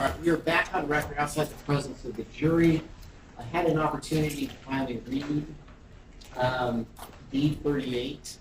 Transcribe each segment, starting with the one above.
All right, we are back on record outside the presence of the jury. I had an opportunity to finally read D38.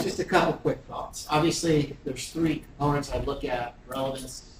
Just a couple quick thoughts. Obviously, there's three components I look at: relevance,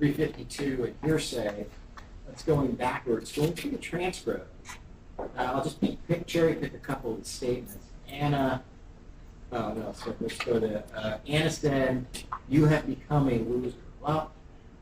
352, and hearsay. That's going backwards. Going through the transcript, I'll just cherry pick a couple of the statements. Anna. Oh no, so let's go to Anna said, "You have become a loser." Well,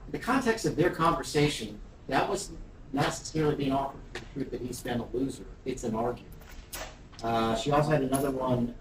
in the context of their conversation, that wasn't necessarily being offered for the truth that he's been a loser. It's an argument. She also had another one.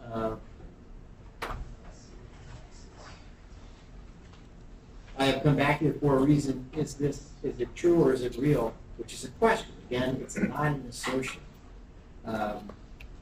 I have come back here for a reason. Is it true or is it real? Which is a question. Again, it's not an assertion.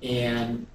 And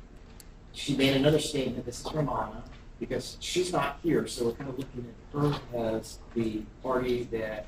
she made another statement. This is from Anna, because she's not here, so we're kind of looking at her as the party that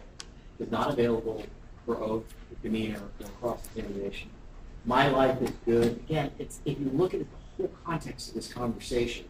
is not available for oath, demeanor, or cross-examination. My life is good. Again, it's if you look at the whole context of this conversation,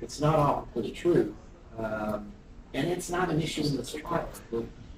it's not offered for the truth, and it's not an issue in this trial.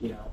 You know,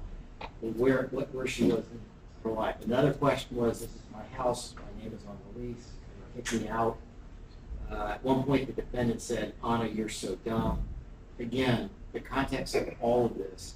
where she was in her life. Another question was, "This is my house. My name is on the lease. Kick me out." At one point, the defendant said, "Anna, you're so dumb." Again, the context of all of this.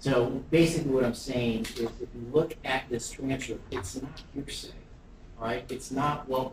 So basically what I'm saying is if you look at this transcript, it's not hearsay, right? It's not what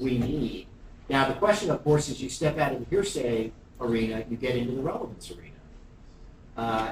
we need. Now, the question, of course, is you step out of the hearsay arena, you get into the relevance arena.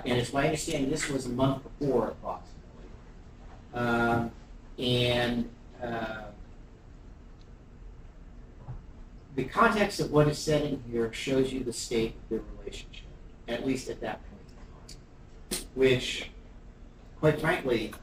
And it's my understanding this was a month before, approximately. The context of what is said in here shows you the state of their relationship, at least at that point in time, which, quite frankly,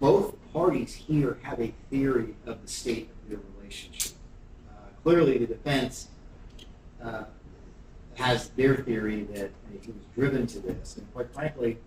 both parties here have a theory of the state of their relationship. Clearly, the defense has their theory that he was driven to this, and quite frankly,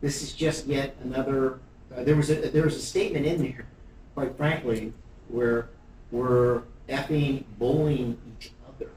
this is just yet another. There was a statement in there, quite frankly, where we're effing bullying each other.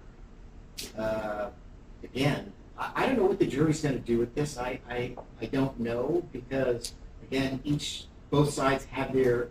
Again, I don't know what the jury's going to do with this. I don't know, because again, both sides have their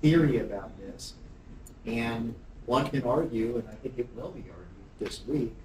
theory about this, and one can argue, and I think it will be argued this week,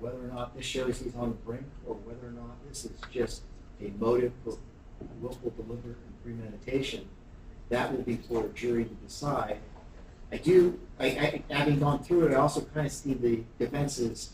whether or not this shows he's on the brink, or whether or not this is just a motive for willful, deliberate, and premeditation. That will be for a jury to decide. Having gone through it, I also kind of see the defense's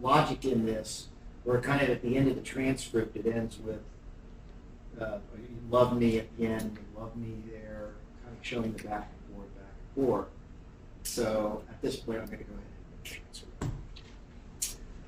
logic in this, where kind of at the end of the transcript, it ends with, "You love me at the end, you love me there," kind of showing the back and forth. So at this point, I'm going to go ahead and transfer.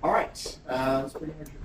All right, let's bring in our jury.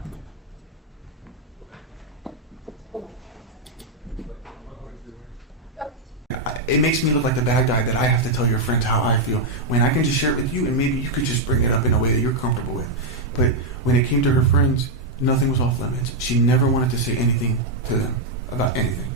It makes me look like the bad guy that I have to tell your friends how I feel, when I can just share it with you, and maybe you could just bring it up in a way that you're comfortable with. But when it came to her friends, nothing was off limits. She never wanted to say anything to them about anything.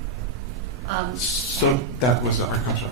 So that was our concern.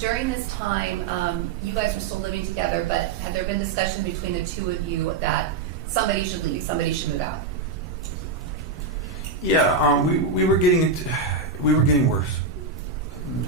During this time, you guys were still living together, but had there been discussion between the two of you that somebody should leave, somebody should move out? Yeah, we were getting worse.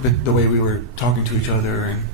The way we were talking to each other, and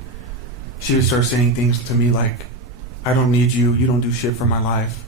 she would start saying things to me like, "I don't need you. You don't do shit for my life.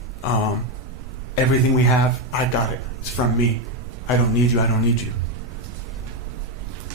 Everything we have, I got it. It's from me. I don't need you. I don't need you."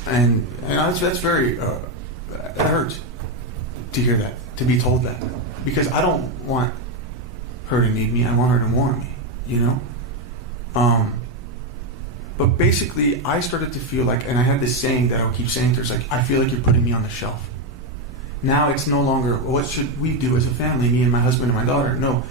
And that's very it hurts to hear that, to be told that, because I don't want her to need me. I want her to want me. You know. But basically, I started to feel like, and I had this saying that I would keep saying to her, it's like, "I feel like you're putting me on the shelf." Now it's no longer, what should we do as a family, me and my husband and my daughter? No.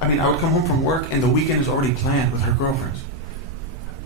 I mean, I would come home from work, and the weekend is already planned with her girlfriends.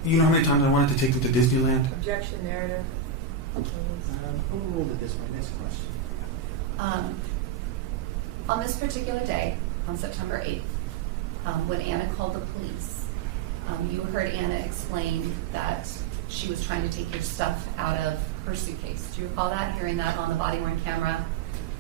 You know how many times I wanted to take them to Disneyland? Objection, narrative. Who ruled at this point? Next question. On this particular day, on September 8th, when Anna called the police, you heard Anna explain that she was trying to take your stuff out of her suitcase. Do you recall that, hearing that on the body-worn camera?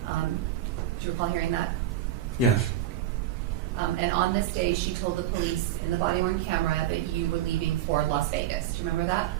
Do you recall hearing that? Yes. And on this day, she told the police in the body-worn camera that you were leaving for Las Vegas. Do you remember that?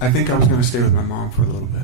I think I was going to stay with my mom for a little bit.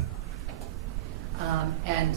And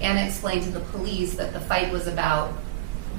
Anna explained to the police that the fight was about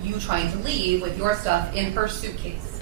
you trying to leave with your stuff in her suitcase.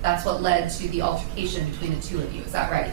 That's what led to the altercation between the two of you. Is that right?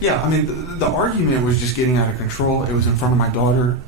Yeah, I mean, the argument was just getting out of control. It was in front of my daughter.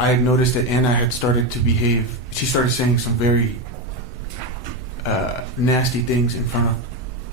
I had noticed that Anna had started to behave. She started saying some very nasty things in front of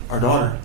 our daughter,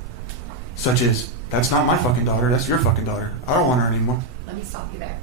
such as, "That's not my fucking daughter, that's your fucking daughter. I don't want her anymore." Let me stop you there.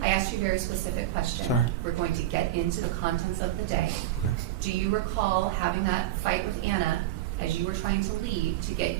I asked you a very specific question. Sorry. We're going to get into the contents of the day. Do you recall having that fight with Anna as you were trying to leave to get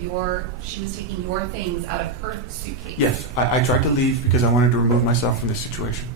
she was taking your things out of her suitcase? Yes, I tried to leave because I wanted to remove myself from this situation.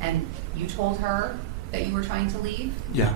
And you told her that you were trying to leave? Yeah.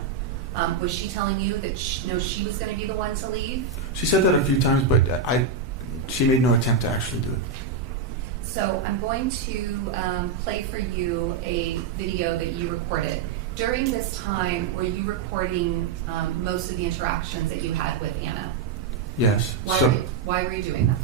Was she telling you that she was going to be the one to leave? She said that a few times, but she made no attempt to actually do it. So I'm going to play for you a video that you recorded. During this time, were you recording most of the interactions that you had with Anna? Yes. Why were you doing that?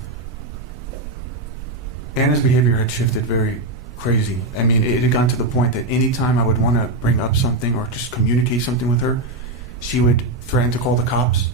Anna's behavior had shifted very crazy. I mean, it had gotten to the point that anytime I would want to bring up something or just communicate something with her, she would threaten to call the cops.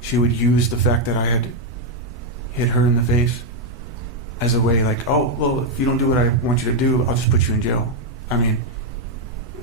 She would use the fact that I had hit her in the face as a way like, "Oh, well, if you don't do what I want you to do, I'll just put you in jail." I mean,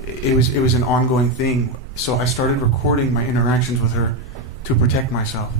it was an ongoing thing. So I started recording my interactions with her to protect myself,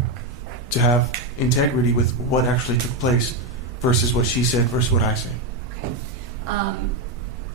to have integrity with what actually took place versus what she said versus what I said. Okay.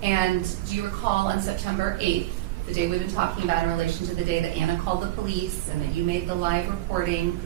And do you recall on September 8th, the day we've been talking about in relation to the day that Anna called the police and that you made the live recording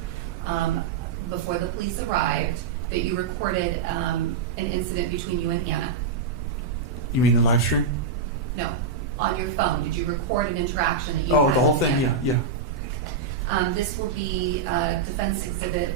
before the police arrived, that you recorded an incident between you and Anna? You mean the live stream? No, on your phone. Did you record an interaction that you Oh, had the whole with thing? Anna? Yeah. This will be Defense Exhibit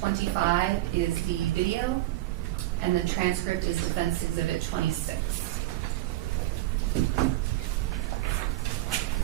25 is the video, and the transcript is Defense Exhibit 26.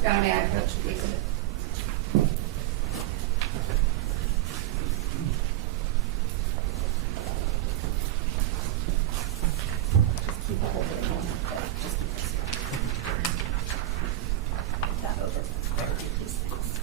Your Honor, may I approach the exhibit? Keep holding it on there, just in case. That over. There, these things.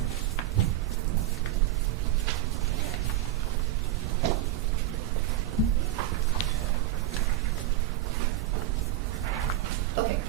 Okay,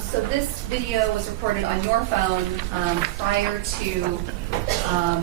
so this video was recorded on your phone prior to a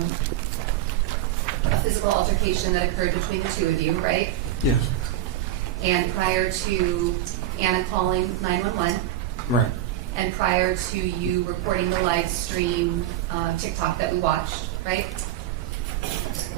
physical altercation that occurred between the two of you, right? Yes. And prior to Anna calling 911, Right. and prior to you recording the live stream TikTok that we watched, right?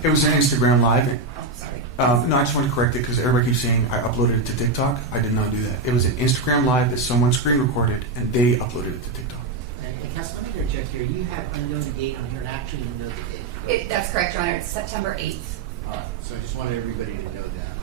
It was an Instagram live. Oh, sorry. No, I just want to correct it because everybody keeps saying I uploaded it to TikTok. I did not do that. It was an Instagram live that someone screen recorded and they uploaded it to TikTok. And Cass, let me interject here. You have unknown the date on here, and actually you know the date. That's correct, Your Honor. It's September 8th. All right, so I just wanted everybody to know that.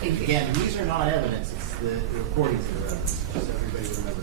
Thank you. Again, these are not evidence, it's the recordings that are evidence, just so everybody remember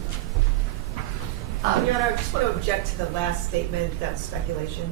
that. Your Honor, I just want to object to the last statement, that's speculation.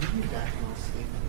Can you read back the last statement?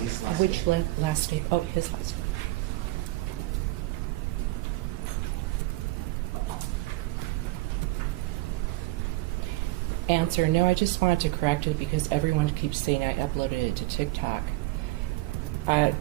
These last Which statement. last name? Oh, his last name. Answer, no, I just wanted to correct it because everyone keeps saying I uploaded it to TikTok. I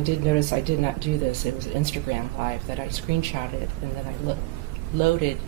did notice I did not do this. It was Instagram Live that I screenshotted and then I loaded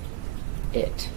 it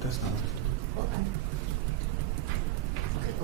That's not Hold on.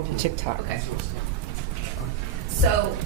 Okay, to TikTok. Okay. So,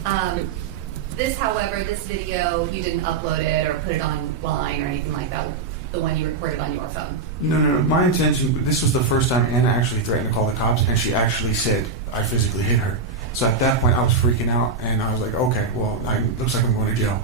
this, however, this video, you didn't upload it or put it online or anything like that, the one you recorded on your phone? No. My intention, this was the first time Anna actually threatened to call the cops and she actually said I physically hit her. So at that point I was freaking out and I was like, okay, well, looks like I'm going to jail.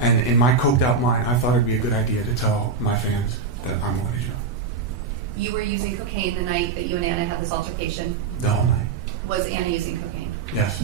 And in my coked out mind, I thought it'd be a good idea to tell my fans that I'm going to jail. You were using cocaine the night that you and Anna had this altercation. The whole night. Was Anna using cocaine? Yes.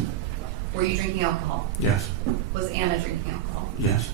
Were you drinking alcohol? Yes. Was Anna drinking alcohol? Yes.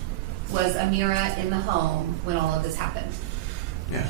was Amira in the home when all of this happened? Yeah.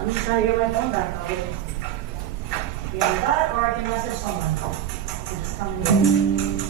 I'm just trying to get my phone back. Either that or I can message someone. Just come and get it.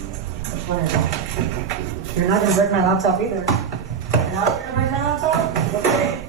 Which one is it? You're not gonna break my laptop either. You're not gonna break my laptop? Okay.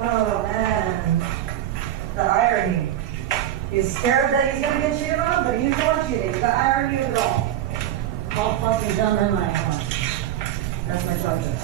Oh man. The irony. He's scared that he's gonna get cheated on, but he's not cheating. The irony of it all. All fucking dumb in my account. That's my charger.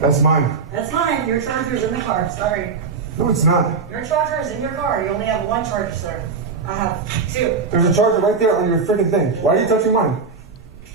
That's mine. That's mine. Your charger's in the car. Sorry. No, it's not. Your charger is in your car. You only have one charger, sir. I have two. There's a charger right there on your freaking thing. Why are you touching mine?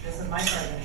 This is my charger.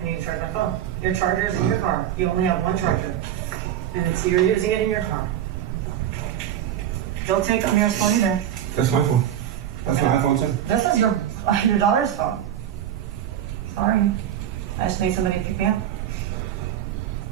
I need to charge my phone. Your charger is in your car. You only have one charger. And you're using it in your car. Don't take Amira's phone either. That's my phone. That's my iPhone too. This is your daughter's phone. Sorry. I just need somebody to pick me up.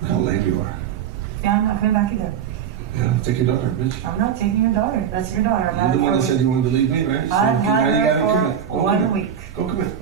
Look how lame you are. Yeah, I'm not coming back either. Yeah, take your daughter, bitch. I'm not taking your daughter. That's your daughter. You're the one that said you wanted to leave me, right? So I've now had you her gotta commit. for Go 1 commit. week. Go commit.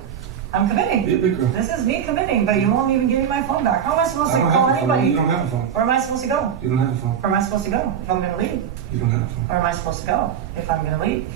I'm committing. Be a big girl. This is me committing, but you won't even give me my phone back. How am I supposed I to don't call have a phone. anybody? You don't have a phone. Where am I supposed to go? You don't have a phone. Where am I supposed to go if I'm going to leave? You don't have a phone. Where am I supposed to go if I'm going to leave?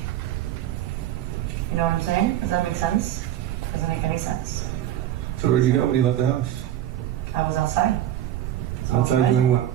You know what I'm saying? Does that make sense? Doesn't make any sense. So where'd you go when you left the house? I was outside. Outside doing what?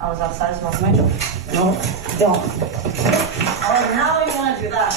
I was outside smoking my joint. No, don't. Oh, now you want to do that.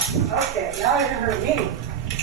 Okay, now you're going to hurt me.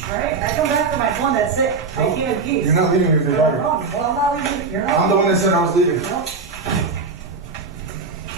All right? I come back to my phone, that's it. I keep in peace. You're not leaving me with your No daughter. problem. Well, I'm not leaving. You're not. I'm the one that said I was leaving. No.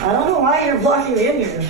I don't know why you're blocking me in here.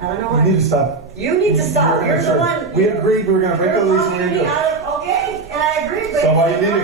I don't know You why. need to stop. You need to stop. You're the Sure. one. We agreed we were going to break You're the lease and blocking we're going me to do it. out of, okay, and I agree, but. So why are you leaving?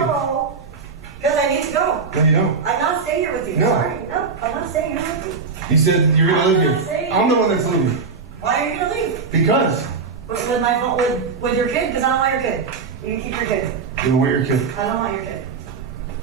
Because I need to go. No, you don't. I'm not staying here with you. No. Sorry. No, I'm not staying here with you. He said you're going to leave I'm not saying- here. I'm the one that's leaving. Why are you gonna leave? Because With my phone, with your kid? Because I don't want your kid. You can keep your kid. you know where your kid. I don't want your kid.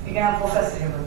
You can have full custody of her.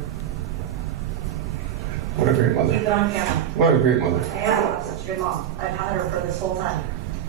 What a great Keep mother. it on camera. What a great mother. I am. I'm such a good mom. I've had her for this whole time.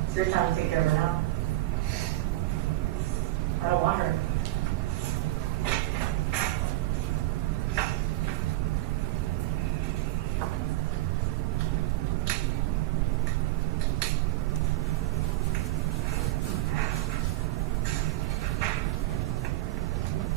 It's your time to take care of her now. I don't want her.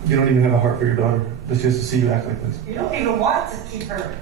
You don't even have a heart for your daughter. That's just to see you act like this. You don't even want to keep her.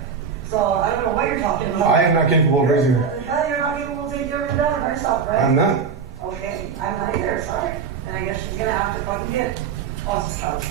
So I don't know what you're talking about. I am not capable of raising her. Hell, you're not capable of taking care of your daughter herself, right? I'm not. Okay, I'm not either, sorry. And I guess she's gonna have to fucking get foster child.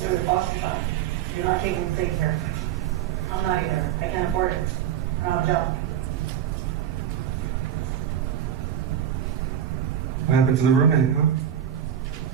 You're a foster child. You're not capable of taking care of her. I'm not either. I can't afford it. I don't have a job. What happened to the roommate, huh?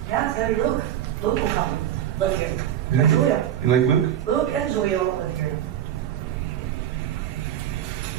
Yeah, it's gonna be Luke. Luke will come. Live here. You like, Julia. you like Luke? Luke and Julia will live here.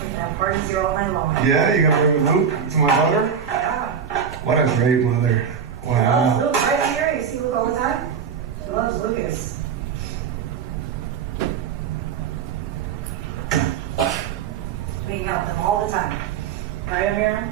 We can have parties here all night long. Yeah, you're gonna bring Luke to my daughter? Yeah. What a great mother. She loves Wow. Luke right here. You see Luke all the time? She loves Lucas. We hang out with them all the time. Right, Amira?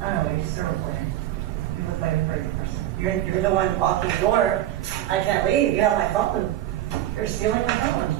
I don't know, you're still playing. You look like a crazy person. You're the one walking the door. I can't leave. You have my phone. You're stealing my phone.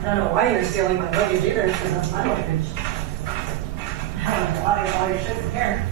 I don't know why you're stealing my luggage either, because that's my luggage. I don't know why all your shit's in here.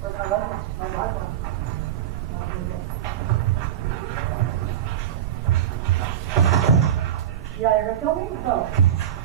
Where's my Wi-Fi? My Wi-Fi. Yeah, you're gonna kill me? No.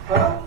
Huh?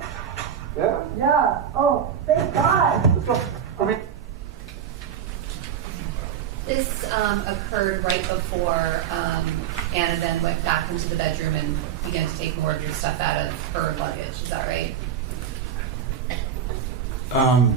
Yeah? Yeah. Oh, thank God. Let's go. Okay. This occurred right before Anna then went back into the bedroom and began to take more of your stuff out of her luggage. Is that right?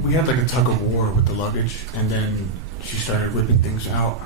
We had like a tug of war with the luggage, and then she started whipping things out,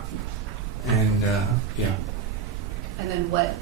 and yeah. And then what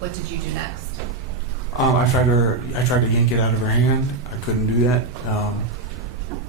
did you do next? I tried to yank it out of her hand. I couldn't do that,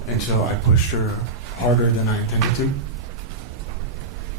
and so I pushed her harder than I intended to,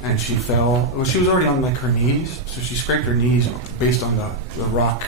and she fell. Well, she was already on like her knees, so she scraped her knees based on the rock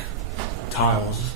tiles.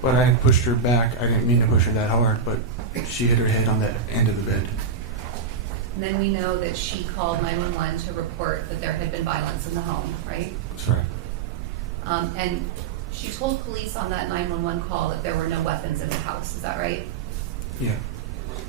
But I pushed her back. I didn't mean to push her that hard, but she hit her head on that end of the bed. And then we know that she called 911 to report that there had been violence in the home, right? That's right. And she told police on that 911 call that there were no weapons in the house. Is that right? Yeah.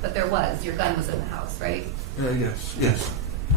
But there was. Your gun was in the house, right? Yes. Yes.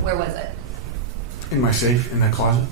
Where was it? In my safe, in the closet.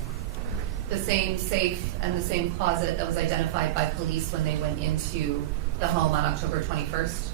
The same safe and the same closet that was identified by police when they went into the home on October 21st?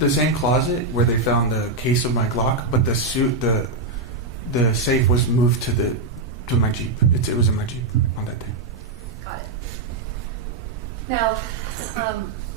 The same closet where they found the case of my Glock, but the safe was moved to my Jeep. It was in my Jeep on that day. Got it. Now,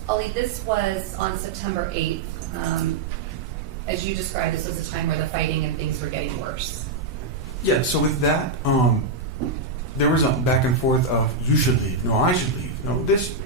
Ali, this was on September 8th. As you described, this was a time where the fighting and things were getting worse. Yeah. So with that, there was a back and forth of you should leave, no, I should leave, no,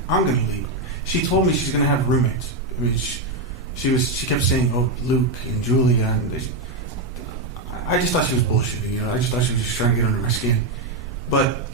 I'm going to leave. She told me she's going to have roommates. I mean, she kept saying, oh, Luke and Julia, and I just thought she was bullshitting, I just thought she was just trying to get under my skin. But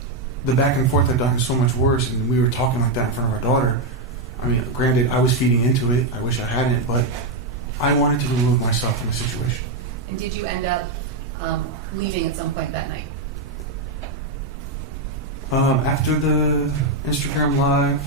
the back and forth had gotten so much worse, and we were talking like that in front of our daughter. I mean, granted, I was feeding into it. I wish I hadn't, but I wanted to remove myself from the situation. And did you end up leaving at some point that night? After the Instagram Live,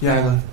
yeah, I left.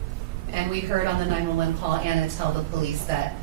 And we heard on the 911 call Anna tell the police that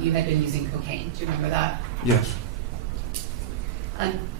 you had been using cocaine. Do you remember that? Yes.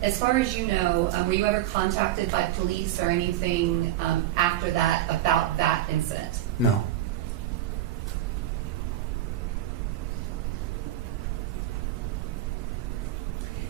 As far as you know, were you ever contacted by police or anything after that about that incident? No.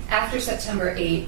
After September 8th,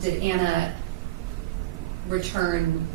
did Anna return,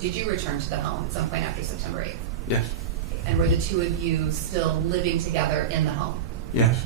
did you return to the home at some point after September 8th? Yes. And were the two of you still living together in the home? Yes.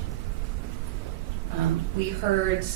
We heard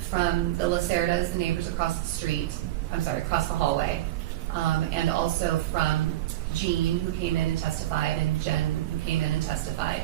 from the Lacerdas, the neighbors across the street, across the hallway, and also from Jean, who came in and testified, and Jen, who came in and testified,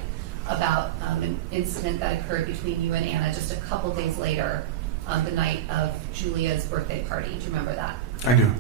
about an incident that occurred between you and Anna just a couple days later on the night of Julia's birthday party. Do you remember that? I do.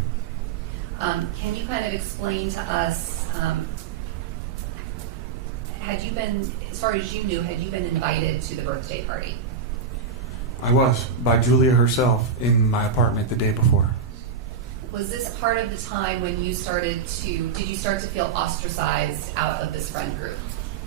Can you kind of explain to us, had you been, as far as you knew, had you been invited to the birthday party? I was, by Julia herself in my apartment the day before. Was this part of the time when you did you start to feel ostracized out of this friend group?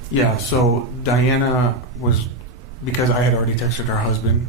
Yeah, so Diana was, because I had already texted her husband,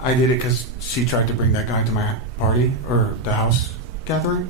I did it because she tried to bring that guy to my party, or the house gathering.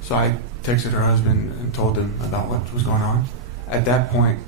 So I texted her husband and told him about what was going on. At that point,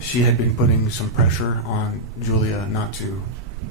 she had been putting some pressure on Julia not to,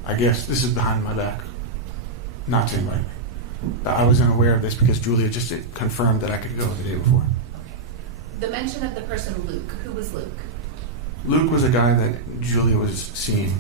I guess this is behind my back, not to invite me. I was unaware of this because Julia just confirmed that I could go the day before. The mention of the person Luke, who was Luke? Luke was a guy that Julia was seeing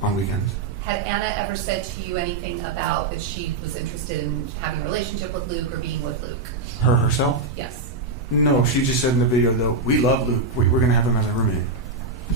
on weekends. Had Anna ever said to you anything about that she was interested in having a relationship with Luke or being with Luke? Her herself? Yes. No, she just said in the video, though, we love Luke. We're going to have him as a roommate.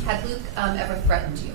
Had Luke ever threatened you?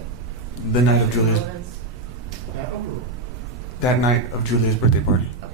The night of Julia's, that night of Julia's birthday party. Okay.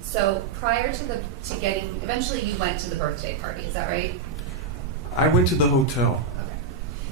So prior to eventually you went to the birthday party, is that right? I went to the hotel. Okay.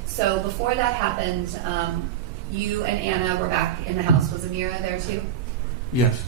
So before that happened, you and Anna were back in the house. Was Amira there too? Yes.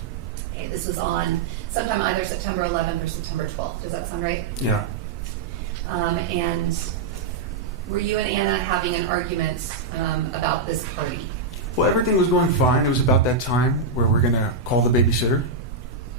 Okay, this was on sometime either September 11th or September 12th. Does that sound right? Yeah. And were you and Anna having an argument about this party? Well, everything was going fine. It was about that time where we're going to call the babysitter,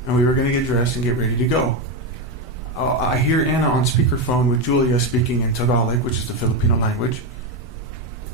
and we were going to get dressed and get ready to go. I hear Anna on speakerphone with Julia speaking in Tagalog, which is the Filipino language.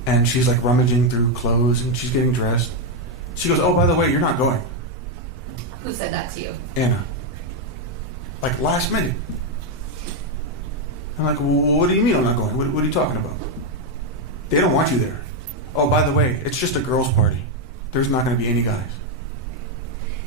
And she's like rummaging through clothes and she's getting dressed. She goes, "Oh, by the way, you're not going." Who said that to you? Anna. Like last minute. I'm like, "Well, what do you mean I'm not going? What are you talking about? They don't want you there. Oh, by the way, it's just a girls' party. There's not going to be any guys."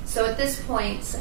So at this point,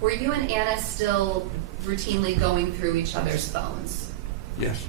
were you and Anna still routinely going through each other's phones? Yes.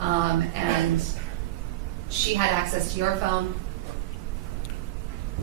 And she had access to your phone?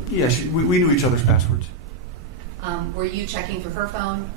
Yeah, we knew each other's passwords. Were you checking through her phone?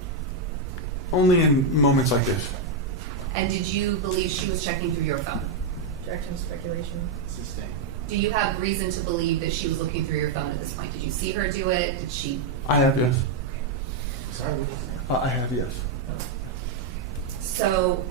Only in moments like this. And did you believe she was checking through your phone? Objection, speculation. Sustained. Do you have reason to believe that she was looking through your phone at this point? Did you see her do it? Did she? I have, yes. Sorry, what did you say? I have, yes. So,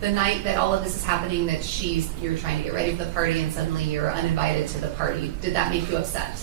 the night that all of this is happening, that you're trying to get ready for the party and suddenly you're uninvited to the party, did that make you upset?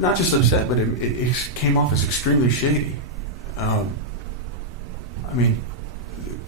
Not just upset, but it came off as extremely shady. I mean,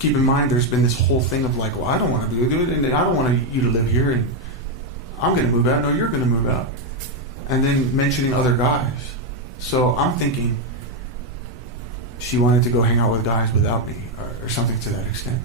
keep in mind, there's been this whole thing of like, well, I don't want to do it, and I don't want you to live here, and I'm going to move out. No, you're going to move out. And then mentioning other guys. So I'm thinking she wanted to go hang out with guys without me, or something to that extent.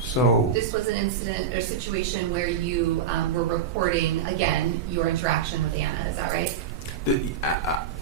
So This was an incident or situation where you were recording, again, your interaction with Anna, is that right?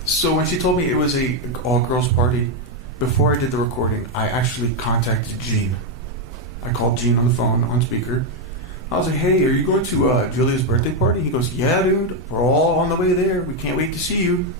So when she told me it was a all-girls party, before I did the recording, I actually contacted Gene. I called Gene on the phone, on speaker. I was like, "Hey, are you going to Julia's birthday party?" He goes, "Yeah, dude, we're all on the way there. We can't wait to see you."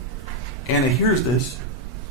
Anna hears this.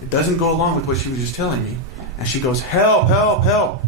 It doesn't go along with what she was just telling me. And she goes, "Help, help, help."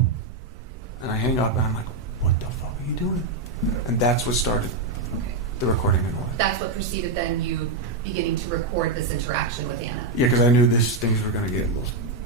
And I hang up and I'm like, "What the fuck are you doing?" And that's what started Okay. the recording and all that. That's what preceded then you beginning to record this interaction with Anna. Yeah, because I knew things were going to get a little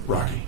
rocky.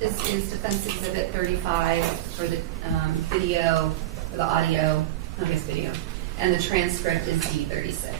This is Defense Exhibit 35 for the video, for the audio, I guess video, and the transcript is D36.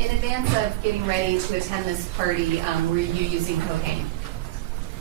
In advance of getting ready to attend this party, were you using cocaine?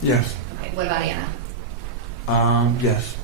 Yes. Okay, what about Anna? Yes.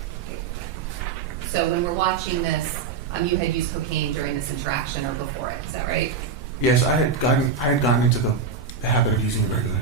So when we're watching this, you had used cocaine during this interaction or before it, is that right? Yes, I had gotten into the habit of using it regularly.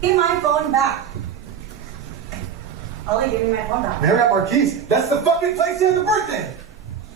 Give me my phone back. Ollie, give me my phone back. Marriott Marquise, that's the fucking place you had the birthday.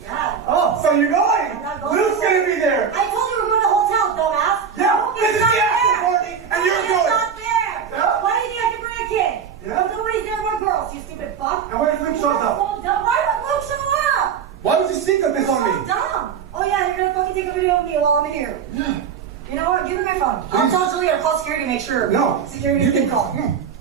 Yeah. Oh, so you're going? I'm not going. Luke's gonna be there. I told you we're going to the hotel, dumbass. Yeah, Luke this is not the after there. party, and Luke you're is going. not there. Yeah? Why do you think I can bring a kid? Yeah? Nobody's there but girls, you stupid fuck. And where if Luke shows up? So dumb. Why would Luke show up? Why would you sneak up this on So me? dumb. Oh yeah, you're gonna fucking take a video of me while I'm here. Yeah. You know what? Give me my phone. I'll Please. tell Julia to call security to make sure. No. Security You can can call. Hmm.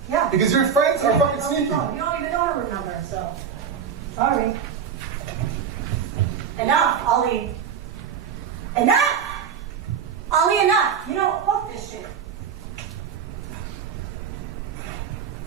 Yeah. Because your friends are fucking I'll sneaky. call. You don't even know her room number, so. Sorry. Enough, Ollie. Enough! Ollie, enough! You know, fuck this shit.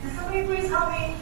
Can somebody please help me?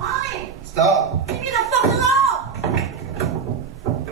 Ollie! Stop. Leave me the fuck alone!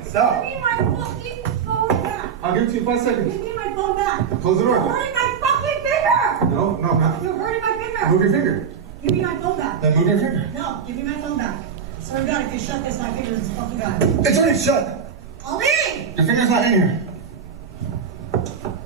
Stop. Give me my fucking phone back! I'll give it to you in 5 seconds. Give me my phone back. Close the door. You're hurting my fucking finger. No, no, I'm not. You're hurting my finger. Move your finger. Give me my phone back. Then move your finger. No, give me my phone back. Swear to God, if you shut this, my finger is fucking gone. It's already shut. Ali! Your finger's not in here.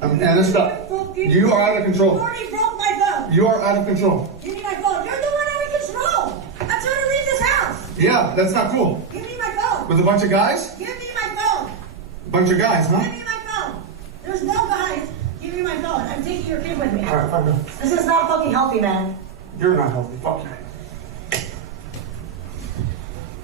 Anna, stop. You are out of You control. already broke my phone. You are out of control. Give me my phone. You're the one out of control. I'm trying to leave this house. Yeah, that's not cool. Give me my phone. With a bunch of guys? Give me my phone. A bunch of guys, Give huh? me my phone. There's no guys. Give me my phone. I'm taking your kid with me. Alright, fine, go. This is not fucking healthy, man. You're not healthy. Fuck you.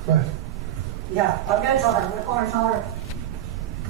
Go ahead. Yeah, I'm gonna tell her. I'm gonna call her and tell her.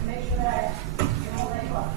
Make sure that I don't let you up.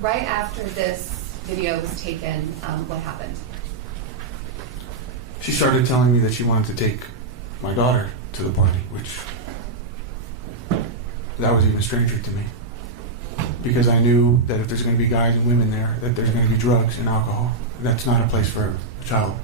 Right after this video was taken, what happened? She started telling me that she wanted to take my daughter to the party, which that was even stranger to me. Because I knew that if there's going to be guys and women there, that there's going to be drugs and alcohol. That's not a place for a child.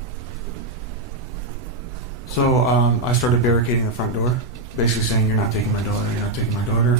So I started barricading the front door, basically saying, "You're not taking my daughter. You're not taking my daughter."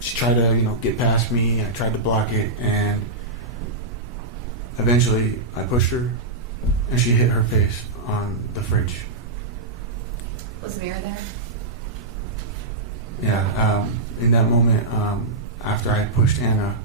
She tried to, get past me. I tried to block it, and eventually I pushed her, and she hit her face on the fridge. Was Amira there? Yeah. In that moment, after I had pushed Anna,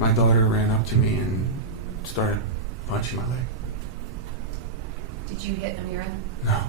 my daughter ran up to me and started punching my leg. Did you hit Amira? No.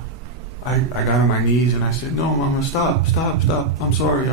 I got on my knees and I said, "No, Mama, stop. I'm sorry.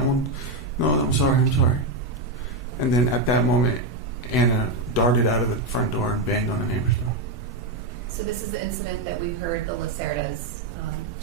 No, I'm sorry. And then at that moment, Anna darted out of the front door and banged on the neighbor's door. So this is the incident that we heard the Lacerdas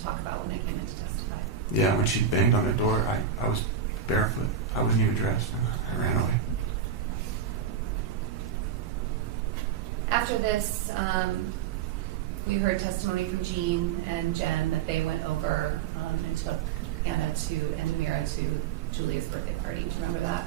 talk about when they came in to testify. Yeah, when she banged on the door, I was barefoot. I wasn't even dressed, and I ran away. After this, we heard testimony from Jean and Jen that they went over and took Anna and Amira to Julia's birthday party. Do you remember that?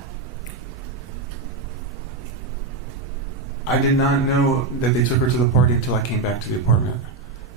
I did not know that they took her to the party until I came back to the apartment.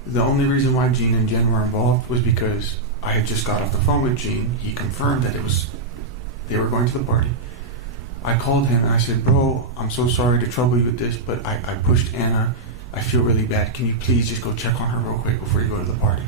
The only reason why Jean and Jen were involved was because I had just got off the phone with Jean. He confirmed that they were going to the party. I called him and I said, "Bro, I'm so sorry to trouble you with this, but I pushed Anna. I feel really bad. Can you please just go check on her real quick before you go to the party?"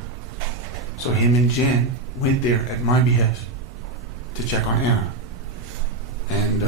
So him and Jen went there at my behest to check on Anna. And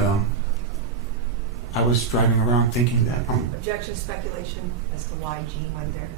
I was driving around thinking that Objection, speculation as to why Jean went there.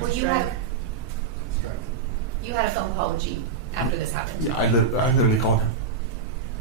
Well, you had a phone call with Jean after this happened. I literally called him.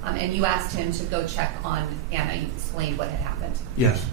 And you asked him to go check on Anna. You explained what had happened. Yes.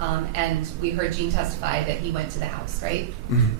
And we heard Jean testify that he went to the house, right? Mm-hmm.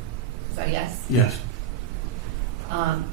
Is that a yes? Yes.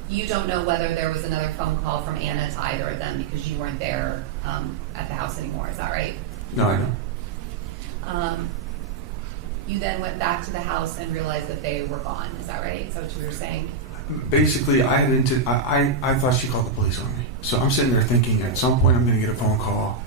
You don't know whether there was another phone call from Anna to either of them because you weren't there at the house anymore. Is that right? No, I know. You then went back to the house and realized that they were gone. Is that right? Is that what you were saying? Basically, I thought she called the police on me. So I'm sitting there thinking at some point I'm going to get a phone call.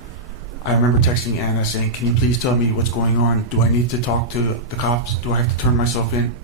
I remember texting Anna saying, "Can you please tell me what's going on? Do I need to talk to the cops? Do I have to turn myself in?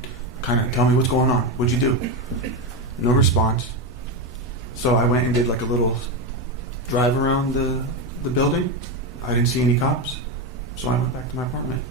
Kind of tell me what's going on. What'd you do?" No response. So I went and did like a little drive around the building. I didn't see any cops. So I went back to my apartment.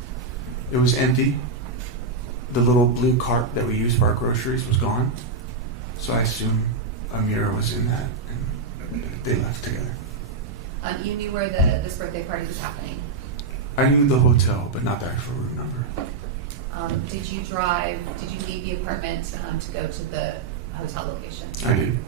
It was empty. The little blue cart that we used for our groceries was gone. So I assume Amira was in that and they left together. You knew where this birthday party was happening. I knew the hotel, but not the actual room number. Did you leave the apartment to go to the hotel location? I did.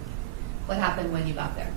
What happened when you got there?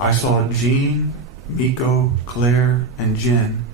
I saw Jean, Miko, Claire, and Jen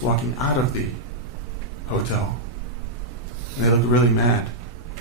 walking out of the hotel. And they looked really mad.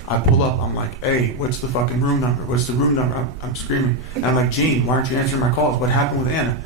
I pull up, I'm like, "Hey, what's the fucking room number? What's the room number?" I'm screaming. And I'm like, "Gene, why aren't you answering my calls? What happened with Anna?"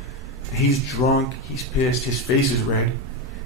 And he's drunk, he's pissed, his face is red.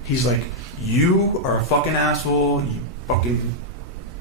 He's like, "You are a fucking asshole, you fucking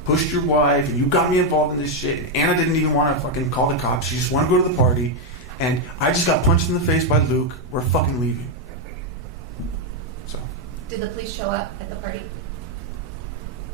pushed your wife, and you got me involved in this shit. And Anna didn't even want to fucking call the cops. She just wanted to go to the party. And I just got punched in the face by Luke. We're fucking leaving. So, Did the police show up at the party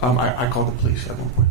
I called the police at one point.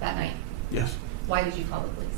that night? Yes. Why did you call the police?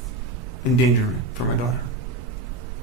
Endangerment for my daughter.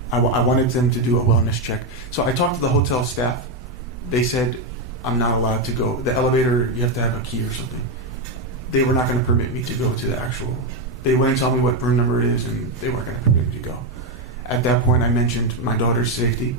I wanted them to do a wellness check. So I talked to the hotel staff. They said I'm not allowed to go. The elevator, you have to have a key or something. They were not going to permit me to go to the actual. They wouldn't tell me what room number it is, and they weren't going to permit me to go. At that point, I mentioned my daughter's safety,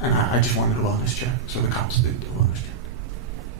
and I just wanted a wellness check. So the cops did a wellness check.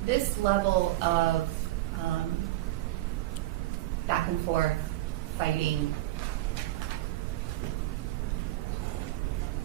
This level of back and forth fighting,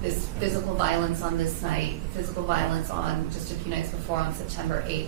this physical violence on this night, physical violence on just a few nights before on September 8th,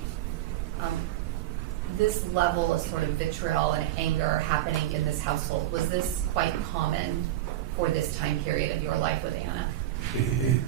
this level of sort of vitriol and anger happening in this household, was this quite common for this time period of your life with Anna?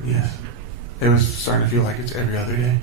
Yes. It was starting to feel like it's every other day.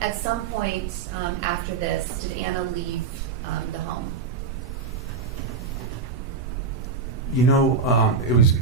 At some point after this, did Anna leave the home? You know, it was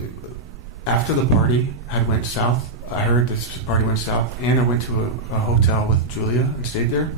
after the party had went south. I heard this party went south. Anna went to a hotel with Julia and stayed there.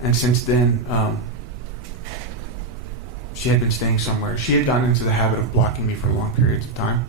And since then, she had been staying somewhere. She had gotten into the habit of blocking me for long periods of time.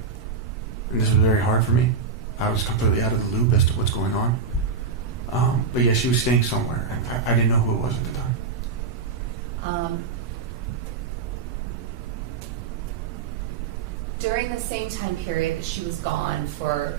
And this was very hard for me. I was completely out of the loop as to what's going on. But yeah, she was staying somewhere, and I didn't know who it was at the time. During the same time period that she was gone for,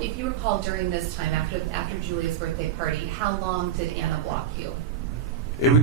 if you recall, during this time after Julia's birthday party, how long did Anna block you?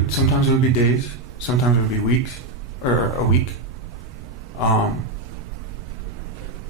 Sometimes it would be days, sometimes it would be weeks, or a week.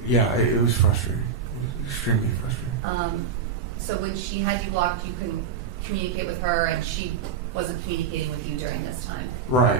Yeah, it was frustrating. It was extremely frustrating. So when she had you blocked, you couldn't communicate with her, and she wasn't communicating with you during this time? Right.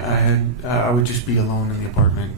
I would just be alone in the apartment,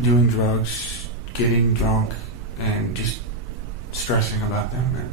doing drugs, getting drunk, and just stressing about them, and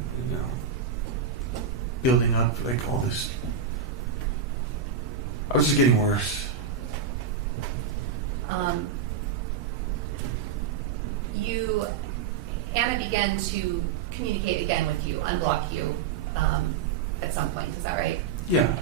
building up like all this. I was just getting worse. Anna began to communicate again with you, unblock you at some point, is that right? Yeah.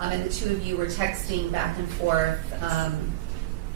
And the two of you were texting back and forth, and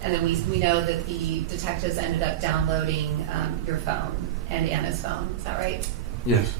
then we know that the detectives ended up downloading your phone and Anna's phone, is that right? Yes.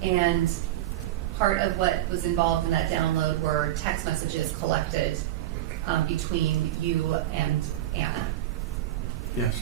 And part of what was involved in that download were text messages collected between you and Anna. Yes.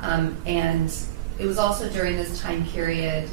And it was also during this time period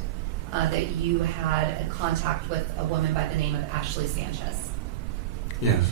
that you had a contact with a woman by the name of Ashley Sanchez. Yes.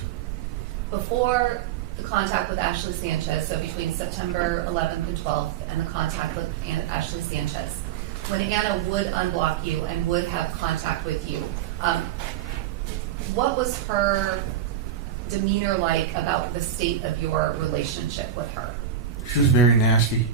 Before the contact with Ashley Sanchez, so between September 11th and 12th, and the contact with Ashley Sanchez, when Anna would unblock you and would have contact with you, what was her demeanor like about the state of your relationship with her? She was very nasty,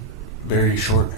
very short.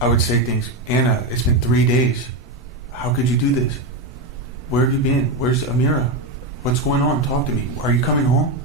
I would say things, Anna, it's been 3 days. How could you do this? Where have you been? Where's Amira? What's going on? Talk to me. Are you coming home?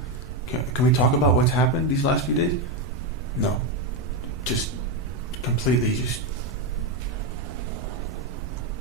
Can we talk about what's happened these last few days? No. Just completely just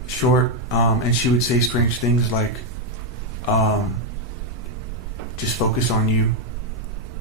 short. And she would say strange things like, just focus on you.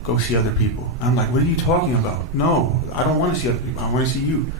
Go see other people. I'm like, what are you talking about? No, I don't want to see other people. I want to see you.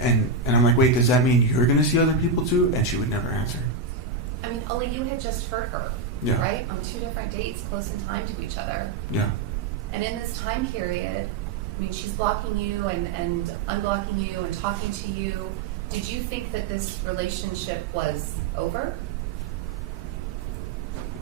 And I'm like, wait, does that mean you're going to see other people too? And she would never answer. I mean, Oli, you had just heard her, Yeah. right? On 2 different dates, close in time to each other. Yeah. And in this time period, I mean, she's blocking you and unblocking you and talking to you. Did you think that this relationship was over?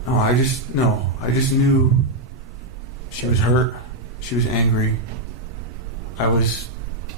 No, I just knew she was hurt. She was angry. I was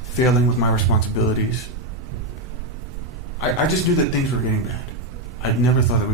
failing with my responsibilities. I just knew that things were getting bad. I never thought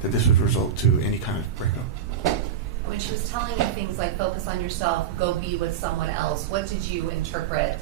that this would result to any kind of breakup. When she was telling you things like focus on yourself, go be with someone else, what did you interpret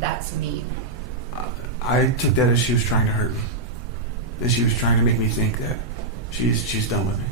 that to mean? I took that as she was trying to hurt me. That she was trying to make me think that she's done with me.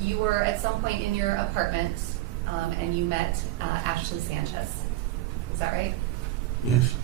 You were at some point in your apartment, and you met Ashley Sanchez. Is that right? Yes.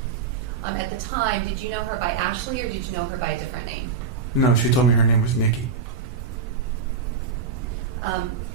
At the time, did you know her by Ashley or did you know her by a different name? No, she told me her name was Nikki.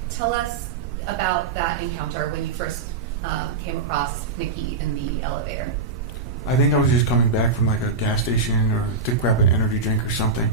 Tell us about that encounter when you first came across Nikki in the elevator. I think I was just coming back from like a gas station or to grab an energy drink or something.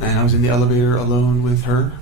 And I was in the elevator alone with her.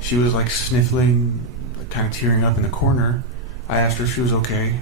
She was like sniffling, like, kind of tearing up in the corner. I asked her if she was okay.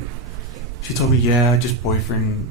She told me, yeah, just boyfriend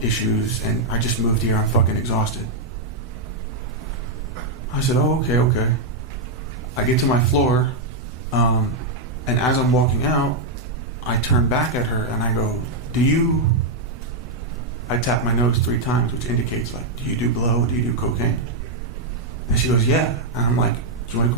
issues, and I just moved here, I'm fucking exhausted. I said, oh, okay. I get to my floor, and as I'm walking out, I turn back at her and I go, I tap my nose 3 times, which indicates like, do you do blow? Do you do cocaine? And she goes, yeah. And I'm like, do you want to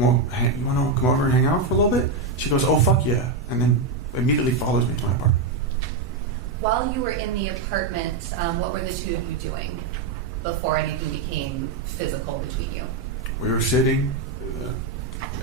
come over and hang out for a little bit? She goes, oh, fuck yeah. And then immediately follows me to my apartment. While you were in the apartment, what were the two of you doing before anything became physical between you? We were sitting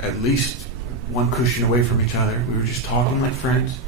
at least one cushion away from each other. We were just talking like friends.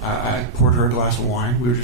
I poured her a glass of wine.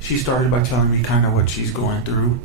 She started by telling me kind of what she's going through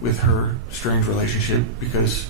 with her strange relationship, because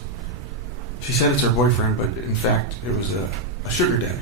she said it's her boyfriend, but in fact it was a sugar daddy.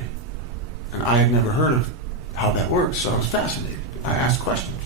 And I had never heard of how that works, so I was fascinated. I asked questions.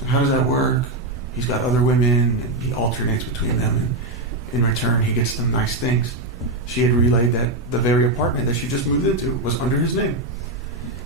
Like, how does that work? He's got other women, and he alternates between them, and in return he gets them nice things. She had relayed that the very apartment that she just moved into was under his name.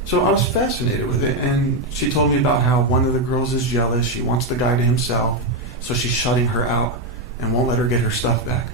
So I was fascinated with it, and she told me about how one of the girls is jealous. She wants the guy to himself, so she's shutting her out and won't let her get her stuff back.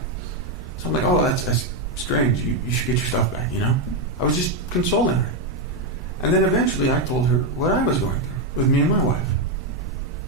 So I'm like, oh, that's strange. You should get your stuff back, you know? I was just consoling her. And then eventually I told her what I was going through with me and my wife.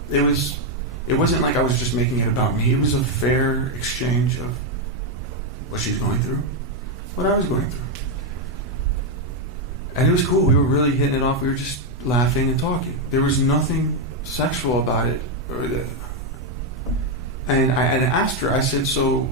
It wasn't like I was just making it about me. It was a fair exchange of what she's going through, what I was going through. And it was cool. We were really hitting it off. We were just laughing and talking. There was nothing sexual about it. And I asked her, I said, so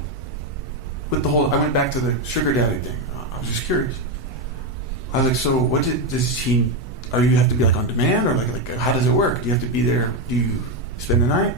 with I went back to the sugar daddy thing. I was just curious. I was like, so are you have to be like on demand, or like how does it work? Do you have to be there? Do you spend the night?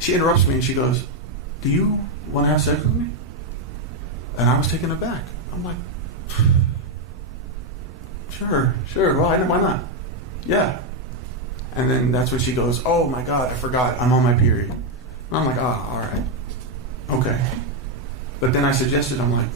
She interrupts me and she goes, do you want to have sex with me? And I was taken aback. I'm like, sure. Why not? Yeah. And then that's when she goes, oh my God, I forgot. I'm on my period. And I'm like, all right. Okay. But then I suggested, I'm like,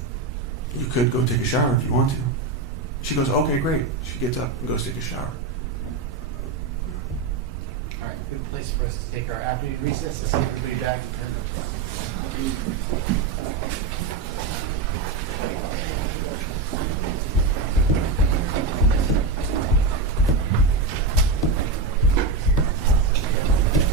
you could go take a shower if you want to. She goes, okay, great. She gets up and goes take a shower. All right, good place for us to take our afternoon recess. Let's get everybody back in 10 minutes.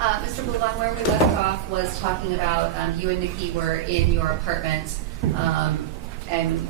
Mr. Abulaban, where we left off was talking about you and Nikki were in your apartment, and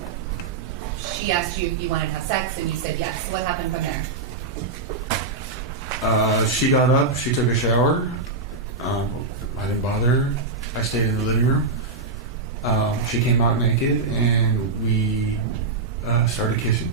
she asked you if you wanted to have sex, and you said yes. What happened from there? She got up, she took a shower. I didn't bother her. I stayed in the living room. She came out naked, and we started kissing.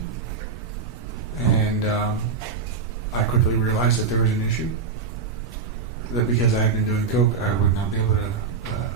And I quickly realized that there was an issue. That because I had been doing coke, I would not be able to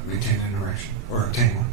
maintain an erection or obtain one.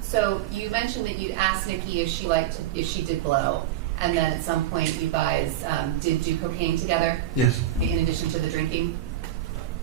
So you mentioned that you'd asked Nikki if she did blow, and then at some point you guys did do cocaine together, Yes. in addition to the drinking.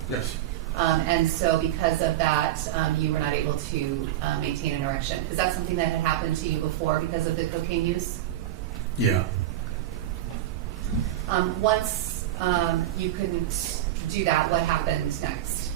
Yes. And so because of that, you were not able to maintain an erection. Is that something that had happened to you before because of the cocaine use? Yeah. Once you couldn't do that, what happened next?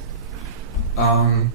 I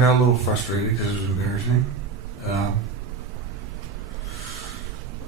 got a little frustrated because it was embarrassing.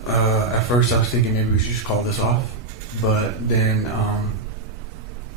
At first I was thinking maybe we should just call this off, but then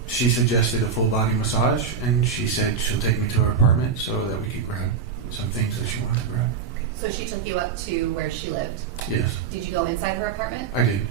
she suggested a full body massage, and she said she'll take me to her apartment so that we could grab some things that she wanted to grab. So she took you up to where she lived. Yes, Did you go inside her apartment? I did.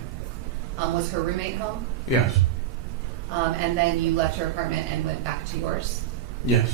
Was her roommate home? Yes. And then you left her apartment and went back to yours. Yes.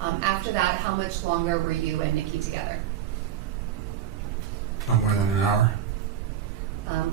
After that, how much longer were you and Nikki together? Not more than an hour.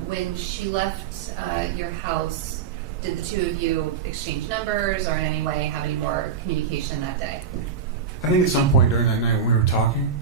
When she left your house, did the two of you exchange numbers or in any way have any more communication that day? I think at some point during that night when we were talking,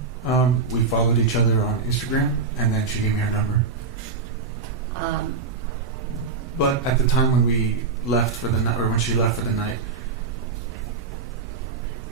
we followed each other on Instagram, and then she gave me her number. But at the time when we left for the night, or when she left for the night,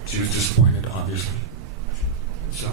she was disappointed, obviously. So.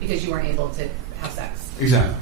Because you weren't able to have sex. Exactly.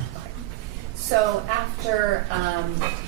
So after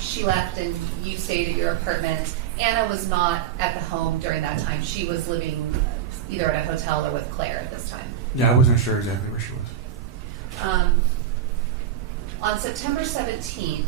she left and you stayed at your apartment, Anna was not at the home during that time. She was living either at a hotel or with Claire at this time. Yeah, I wasn't sure exactly where she was. On September 17th,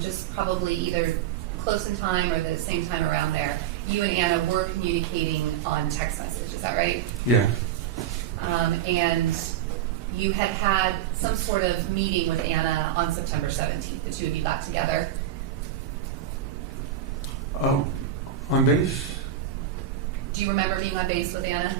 just probably either close in time or the same time around there, you and Anna were communicating on text message, is that right? Yeah. And you had had some sort of meeting with Anna on September 17th. The two of you got together. Oh, on base? Do you remember being on base with Anna?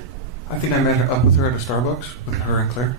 I think I met her up with her at a Starbucks with her and Claire.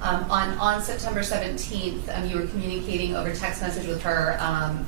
On September 17th, you were communicating over text message with her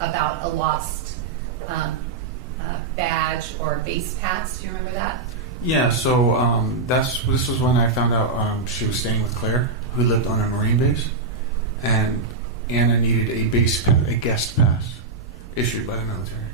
about a lost badge or base pass. Do you remember that? Yeah, so this was when I found out she was staying with Claire, who lived on a Marine base, and Anna needed a guest pass issued by the military.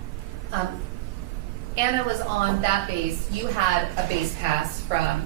Anna was on that base. You had a base pass from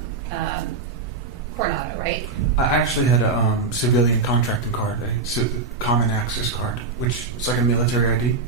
Coronado, right? I actually had a civilian contracting card, a common access card, which is like a military ID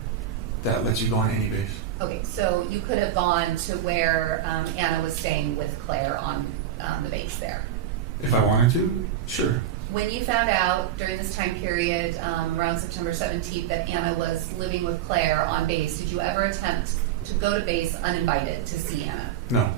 that lets you go on any base. Okay, so you could have gone to where Anna was staying with Claire on the base there. If I wanted to, sure. When you found out during this time period, around September 17th, that Anna was living with Claire on base, did you ever attempt to go to base uninvited to see Anna? No.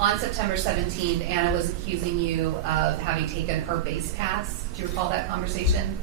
On September 17th, Anna was accusing you of having taken her base pass. Do you recall that conversation?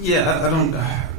Yeah, I don't.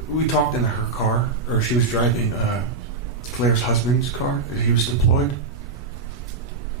We talked in her car, or she was driving Claire's husband's car because he was deployed.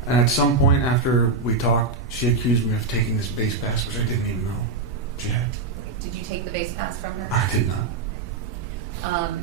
And at some point after we talked, she accused me of taking this base pass, which I didn't even know she had. Did you take the base pass from her? I did not.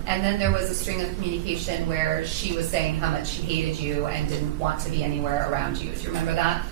And then there was a string of communication where she was saying how much she hated you and didn't want to be anywhere around you. Do you remember that?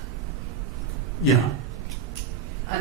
Yeah.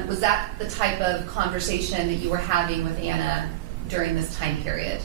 Was that the type of conversation that you were having with Anna during this time period?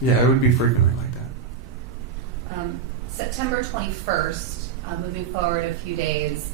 Yeah, it would be frequently like that. September 21st, moving forward a few days,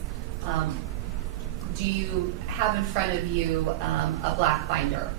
do you have in front of you a black binder?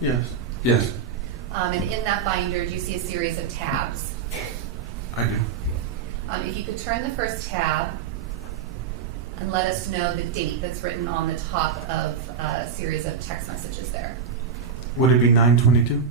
Yes. Yes, And in that binder, do you see a series of tabs? I do. If you could turn the first tab and let us know the date that's written on the top of a series of text messages there. Would it be 9/22?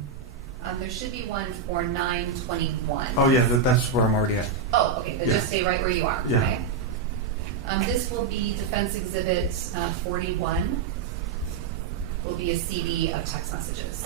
There should be one for 9/21. Oh yeah, that's where I'm already at. Oh, okay, then Yeah. just stay right where you are, Yeah. okay? This will be Defense Exhibit 41. Will be a CD of text messages.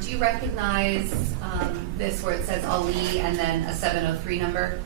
Do you recognize this where it says Ali and then a 703 number?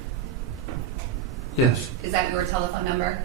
Yes, Is that your telephone number?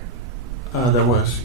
that was.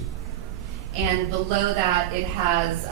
And below that, it has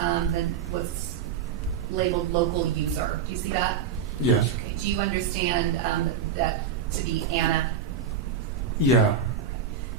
what's labeled local user. Do you see that? Yes. Okay. Do you understand that to be Anna? Yeah.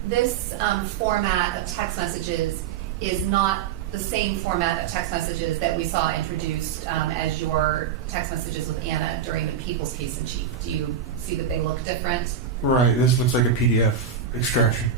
This format of text messages is not the same format of text messages that we saw introduced as your text messages with Anna during the People's Case in Chief. Do you see that they look different? Right. This looks like a PDF extraction.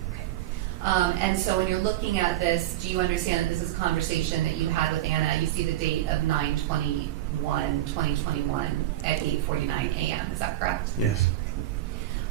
And so when you're looking at this, do you understand that this is a conversation that you had with Anna? You see the date of 9/21/2021 at 8:49 a.m. Is that correct? Yes.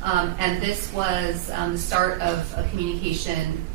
And this was the start of a communication.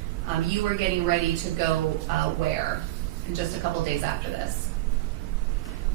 You were getting ready to go where? In just a couple days after this.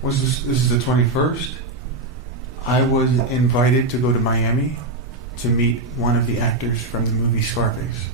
Was this is the 21st? I was invited to go to Miami to meet one of the actors from the movie Scarface.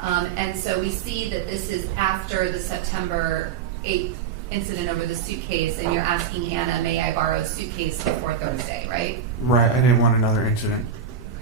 And so we see that this is after the September 8th incident over the suitcase, and you're asking Anna, may I borrow a suitcase before Thursday, right? Right. I didn't want another incident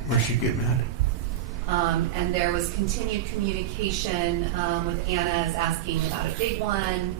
where she'd get mad. And there was continued communication with Anna's asking about a big one.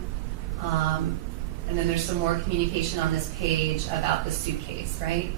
And then there's some more communication on this page about the suitcase, right?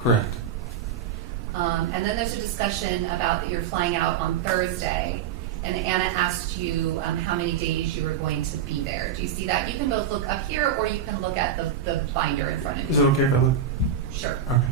Correct. And then there's a discussion about that you're flying out on Thursday, and Anna asked you how many days you were going to be there. Do you see that? You can both look up here, or you can look at the binder in front of you. Is it okay if I look? Sure. Okay.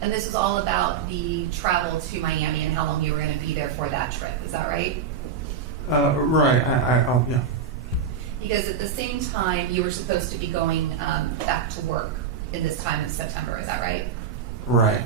And this is all about the travel to Miami and how long you were going to be there for that trip. Is that right? Right. I'll, yeah. Because at the same time, you were supposed to be going back to work in this time in September. Is that right? Right.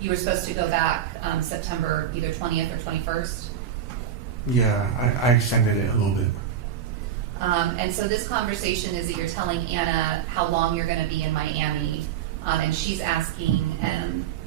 You were supposed to go back September either 20th or 21st. Yeah, I extended it a little bit. And so this conversation is that you're telling Anna how long you're going to be in Miami, and she's asking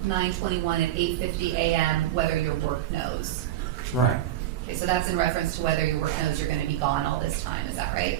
9:21 and 8:50 a.m. whether your work knows. Right. Okay, so that's in reference to whether your work knows you're going to be gone all this time. Is that right?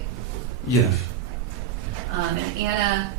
Yes. And Anna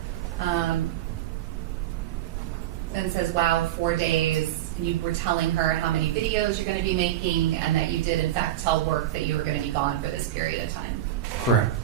then says, wow, 4 days. And you were telling her how many videos you're going to be making, and that you did in fact tell work that you were going to be gone for this period of time. Correct.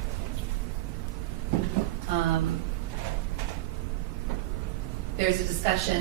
There's a discussion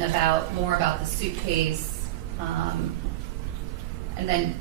more about the suitcase. And then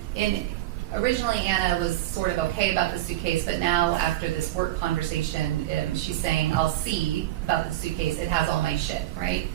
originally Anna was sort of okay about the suitcase, but now after this work conversation, she's saying, I'll see about the suitcase. It has all my shit, right?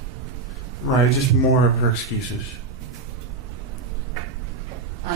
Right, just more of her excuses.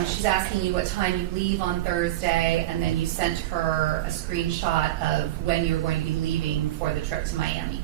She's asking you what time you leave on Thursday, and then you sent her a screenshot of when you were going to be leaving for the trip to Miami.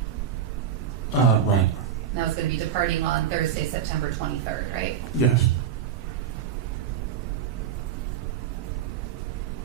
Right. And that was going to be departing on Thursday, September 23rd, right? Yes.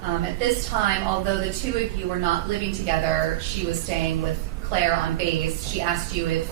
At this time, although the two of you were not living together, she was staying with Claire on base. She asked you if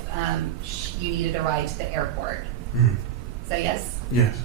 you needed a ride to the airport. Mm. Is that yes? Yes.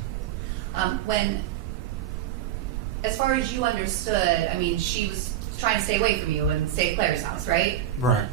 As far as you understood, I mean, she was trying to stay away from you and stay at Claire's house, right? Right.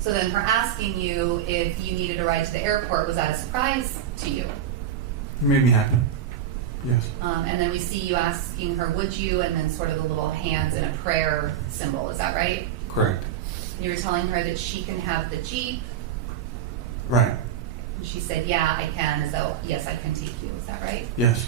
So then her asking you if you needed a ride to the airport, was that a surprise to you? It made me happy. Yes. And then we see you asking her, would you, and then sort of the little hands in a prayer symbol, is that right? Correct. And you were telling her that she can have the Jeep, Right. and she said, yeah, I can, as though, yes, I can take you, is that right? Yes.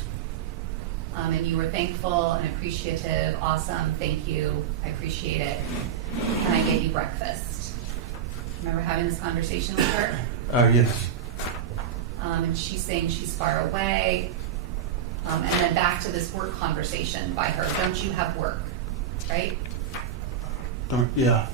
And you were thankful and appreciative, awesome, thank you, I appreciate it. Can I get you breakfast? Remember having this conversation with her? Yes. And she's saying she's far away. And then back to this work conversation by her. Don't you have work, right? Yeah,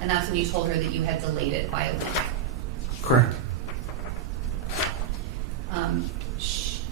And that's when you told her that you had delayed it by a week. correct.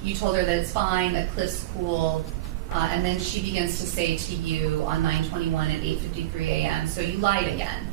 You told her that it's fine, that Cliff's cool, and then she begins to say to you on 9/21 at 8:53 a.m., so you lied again.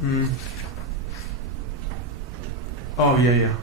Mm. Oh, yeah.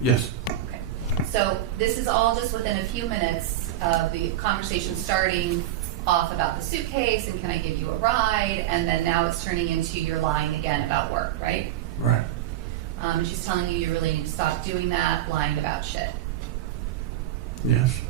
Yes. Okay. So this is all just within a few minutes of the conversation starting off about the suitcase and can I give you a ride, and then now it's turning into you're lying again about work, right? Right. She's telling you really need to stop doing that, lying about shit. Yes.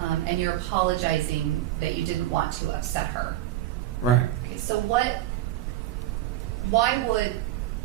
And you're apologizing that you didn't want to upset her. Right. Okay, so why would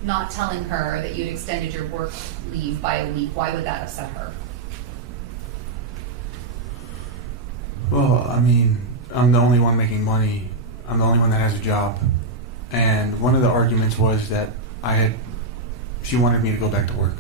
not telling her that you'd extended your work leave by a week, why would that upset her? Well, I mean, I'm the only one making money. I'm the only one that has a job. And one of the arguments was that she wanted me to go back to work.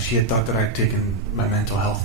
She had thought that I had taken my mental health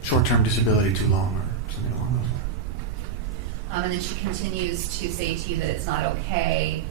short-term disability too long or something along those lines. And then she continues to say to you that it's not okay,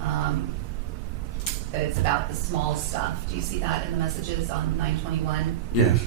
that it's about the small stuff. Do you see that in the messages on 9/21? Yes.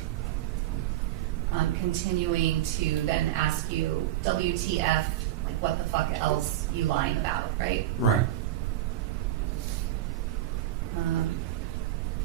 Continuing to then ask you, WTF, like what the fuck else you lying about, right? Right.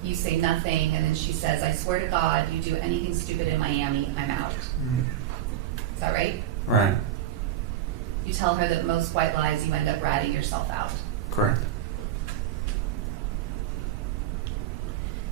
You say nothing, and then she says, I swear to God, you do anything stupid in Miami, I'm out. Is that right? Right. You tell her that most white lies, you end up ratting yourself out. Correct.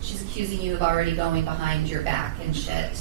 She's accusing you of already going behind your back and shit.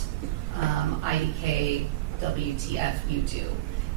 IDK, WTF, you do.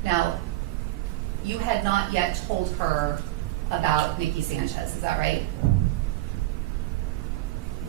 Now, you had not yet told her about Nikki Sanchez, is that right?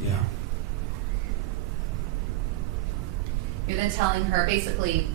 Yeah. You're then telling her, basically,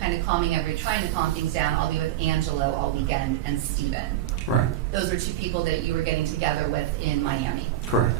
kind of trying to calm things down, I'll be with Angelo all weekend and Steven. Right. Those were two people that you were getting together with in Miami. Correct.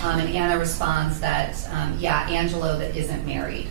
And Anna responds that, yeah, Angelo that isn't married,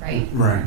right? Right.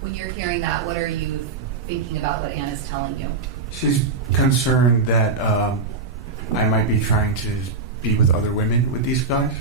When you're hearing that, what are you thinking about what Anna's telling you? She's concerned that I might be trying to be with other women with these guys.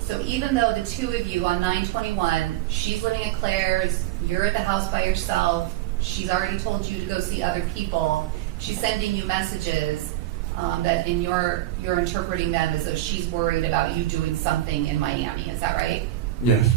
So even though the two of you on 9/21, she's living at Claire's, you're at the house by yourself, she's already told you to go see other people, she's sending you messages that you're interpreting them as though she's worried about you doing something in Miami, is that right? Yes.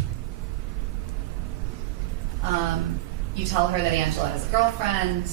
You tell her that Angela has a girlfriend,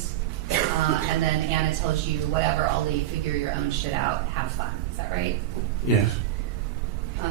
and then Anna tells you, whatever, I'll leave, figure your own shit out, have fun, is that right? Yes.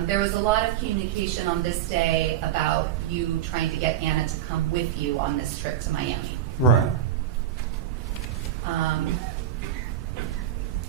There was a lot of communication on this day about you trying to get Anna to come with you on this trip to Miami. Right.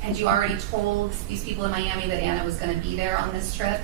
Had you already told these people in Miami that Anna was going to be there on this trip?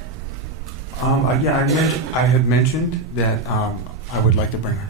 Yeah, I had mentioned that I would like to bring her.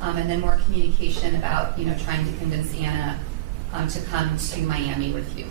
And then more communication about, trying to convince Anna to come to Miami with you.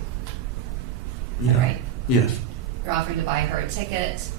Is that right? Yes. You're offering to buy her a ticket. Is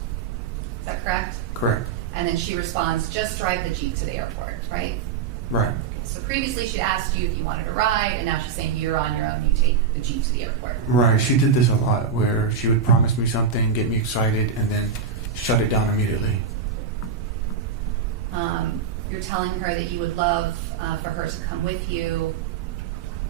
that correct? Correct. And then she responds, just drive the Jeep to the airport, right? Right. So previously she asked you if you wanted a ride, and now she's saying you're on your own, you take the Jeep to the airport. Right. She did this a lot, where she would promise me something, get me excited, and then shut it down immediately. You're telling her that you would love for her to come with you,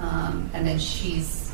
and then she's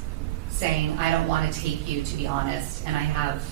saying, I don't want to take you, to be honest, and I have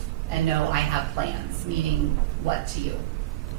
plans, meaning what to you?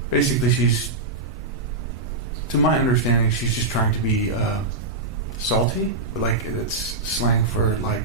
Basically, to my understanding, she's just trying to be salty, but like it's slang for like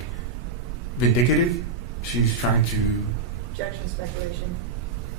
vindictive. She's trying to. Objection, speculation.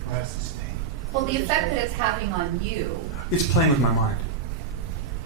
That's the stain. Well, the effect that it's having on you, It's playing with my mind.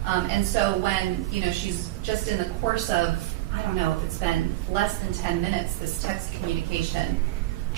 and so when, she's just in the course of, I don't know if it's been less than 10 minutes, this text communication,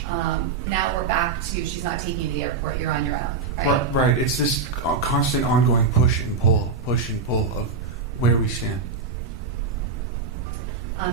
now we're back to she's not taking you to the airport, you're on your own, right? Right. It's this constant, ongoing push and pull of where we stand.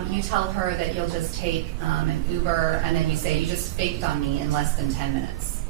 You tell her that you'll just take an Uber, and then you say, you just faked on me in less than 10 minutes.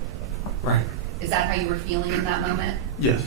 Right. Is that how you were feeling in that moment? Yes.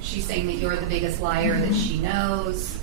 She's saying that you're the biggest liar that she knows,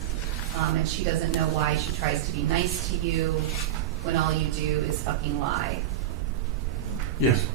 and she doesn't know why she tries to be nice to you when all you do is fucking lie. Yes.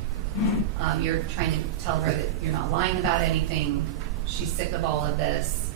You're trying to tell her that you're not lying about anything. She's sick of all of this.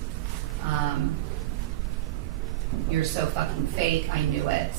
You're so fucking fake, I knew it.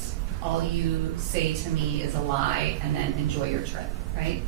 All you say to me is a lie, and then enjoy your trip, right?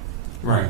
Right.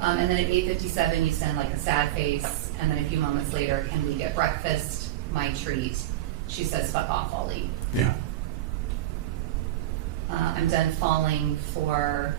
And then at 8:57, you send like a sad face, and then a few moments later, can we get breakfast? My treat. She says, fuck off, I'll leave. Yeah. I'm done falling for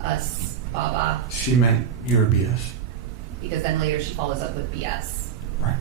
us, Baba, She meant your BS. because then later she follows up with BS. Right.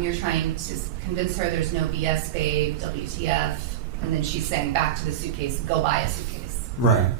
You're trying to convince her there's no BS, babe, WTF, and then she's saying back to the suitcase, go buy a suitcase. Right.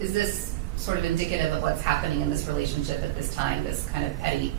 Is this sort of indicative of what's happening in this relationship at this time, this kind of petty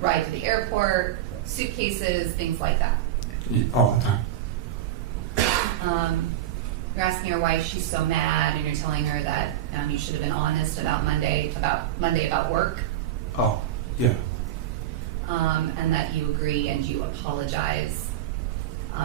ride to the airport, suitcases, things like that? All the time. You're asking her why she's so mad, and you're telling her that you should have been honest about Monday about work, Oh, yeah. and that you agree and you apologize.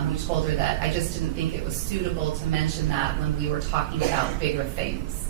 You told her that I just didn't think it was suitable to mention that when we were talking about bigger things.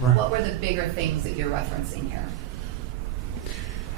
Right. What were the bigger things that you're referencing here?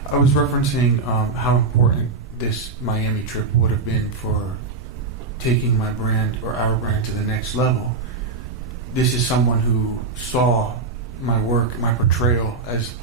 I was referencing how important this Miami trip would have been for taking my brand or our brand to the next level. This is someone who saw my work, my portrayal as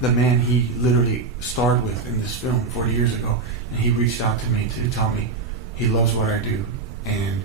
the man he literally starred with in this film 40 years ago. And he reached out to me to tell me he loves what I do and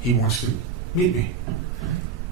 he wants to meet me.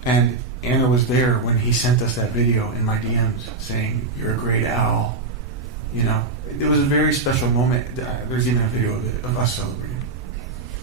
And Anna was there when he sent us that video in my DMs saying, "You're a great Al." You know, it was a very special moment. There's even a video of it, of us celebrating.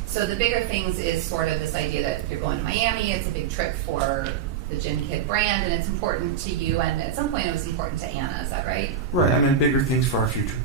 So the bigger things is sort of this idea that you're going to Miami, it's a big trip for the Gin Kid brand, and it's important to you, and at some point it was important to Anna, is that right? Right, I mean, bigger things for our future.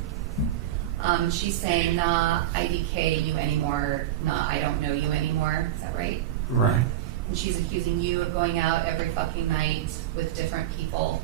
She's saying, nah, IDK you anymore, nah, I don't know you anymore, is that right? Right. And she's accusing you of going out every fucking night with different people,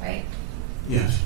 right? Yes.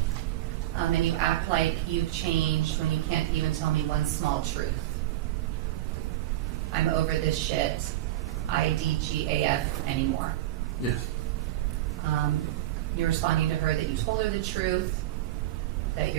And you act like you've changed when you can't even tell me one small truth. I'm over this shit, IDGAF anymore. Yes. You're responding to her that you told her the truth, that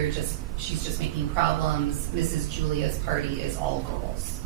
she's just making problems. Mrs. Julia's party is all girls.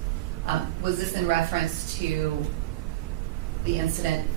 Was this in reference to the incident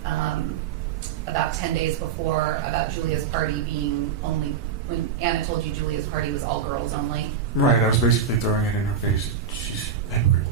about 10 days before about Julia's party being only, when Anna told you Julia's party was all girls only? Right, I was basically throwing it in her face. She's a hypocrite.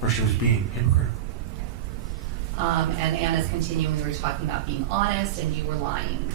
Or she was being hypocritical. And Anna's continuing, we were talking about being honest and you were lying.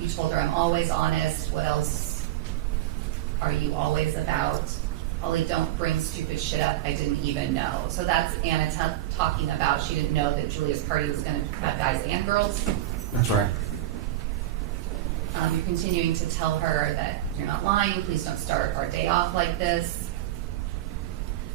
You told her, I'm always honest. What else are you always about? Ollie, don't bring stupid shit up. I didn't even know. So that's Anna talking about she didn't know that Julia's party was going to have guys and girls. That's right. You're continuing to tell her that you're not lying. Please don't start our day off like this.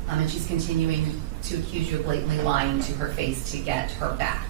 And she's continuing to accuse you of blatantly lying to her face to get her back.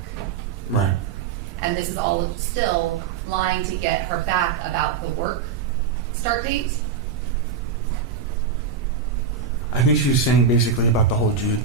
Right. And this is all still lying to get her back about the work start date. I think she was saying basically about the whole Jude.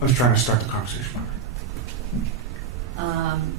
I was trying to start the conversation.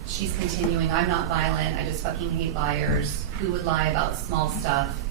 She's continuing, I'm not violent, I just fucking hate liars. Who would lie about small stuff?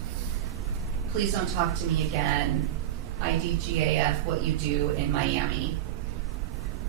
Please don't talk to me again. IDGAF what you do in Miami.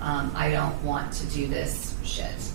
I don't want to do this shit.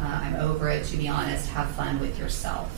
I'm over it, to be honest. Have fun with yourself.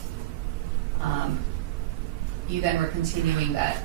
You then were continuing that,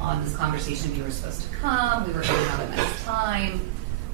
on this conversation you were supposed to come, we were going to have a nice time,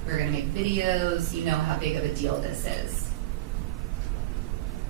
we were going to make videos, you know how big of a deal this is.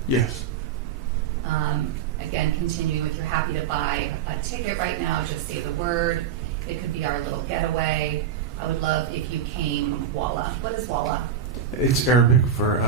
Yes. Again, continuing with you're happy to buy a ticket right now, just say the word. It could be our little getaway. I would love if you came, Walla. What is Walla? It's Arabic for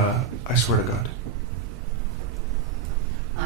I swear to God.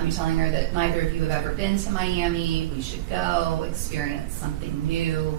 You're telling her that neither of you have ever been to Miami. We should go, experience something new.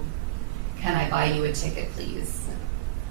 Can I buy you a ticket, please?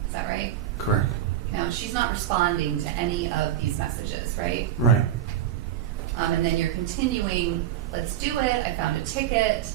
Is that right? Correct. Now, she's not responding to any of these messages, right? Right. And then you're continuing, let's do it. I found a ticket.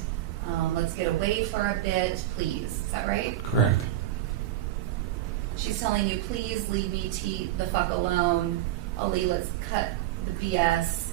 Let's get away for a bit, please. Is that right? Correct. She's telling you, please leave me the fuck alone. Ali, let's cut the BS.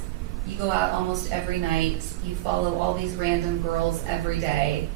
You go out almost every night. You follow all these random girls every day.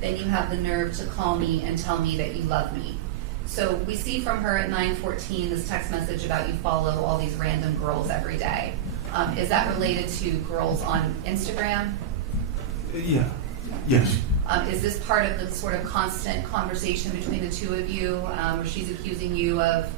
Then you have the nerve to call me and tell me that you love me. So we see from her at 9:14 this text message about you follow all these random girls every day. Is that related to girls on Instagram? Yeah. Yes. Is this part of the sort of constant conversation between the two of you, where she's accusing you of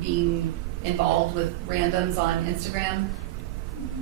being involved with randoms on Instagram?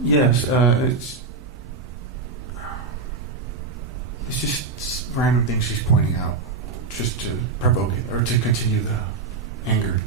Yes. It's just random things she's pointing out, just to provoke it or to continue the anger.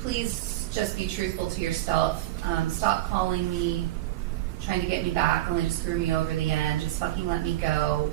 Please just be truthful to yourself. Stop calling me, trying to get me back, only to screw me over the end. Just fucking let me go.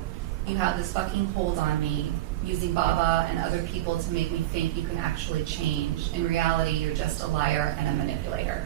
You have this fucking hold on me, using Baba and other people to make me think you can actually change. In reality, you're just a liar and a manipulator.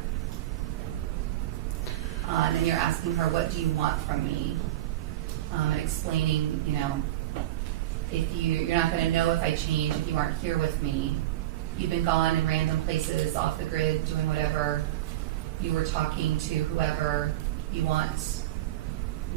And then you're asking her, what do you want from me? And explaining, if you're not going to know if I change if you aren't here with me. You've been gone in random places, off the grid, doing whatever. You were talking to whoever you want.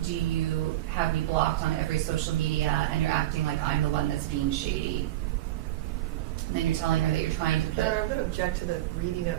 Do you have me blocked on every social media and you're acting like I'm the one that's being shady? And then you're telling her that you're trying to put... I would object to the reading of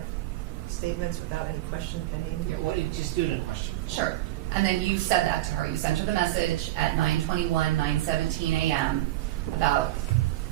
statements without any question pending. Yeah, what did you just do it in a question? Sure. And then you said that to her. You sent her the message at 9:21, 9:17 a.m. about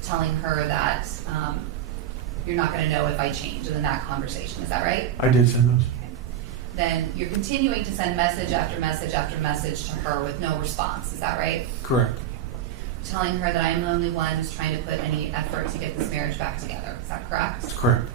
telling her that you're not going to know if I change, and then that conversation. Is that right? I did send those. Then you're continuing to send message after message after message to her with no response. Is that right? Correct. Telling her that I'm the only one who's trying to put any effort to get this marriage back together. Is that correct? That's correct.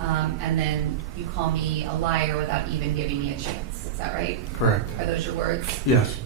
And then you call me a liar without even giving me a chance. Is that right? Correct. Are those your words? Yes.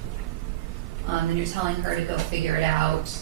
Then you're telling her to go figure it out.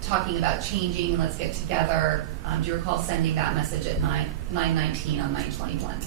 Talking about changing and let's get together. Do you recall sending that message at 9:19 on 9:21?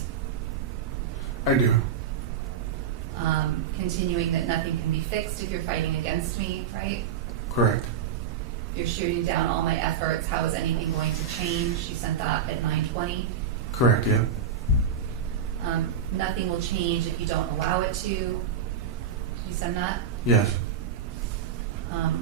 I do. Continuing that nothing can be fixed if you're fighting against me, right? Correct. You're shooting down all my efforts. How is anything going to change? You sent that at 9:20. Correct, yeah. Nothing will change if you don't allow it to. Did you send that? Yes.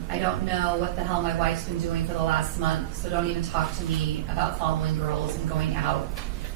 I don't know what the hell my wife's been doing for the last month, so don't even talk to me about following girls and going out,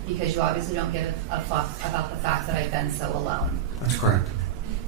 because you obviously don't give a fuck about the fact that I've been so alone. That's correct.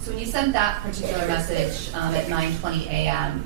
So when you sent that particular message at 9:20 a.m.,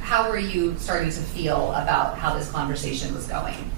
how were you starting to feel about how this conversation was going?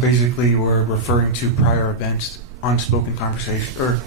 Basically, we're referring to prior events, unspoken conversations, or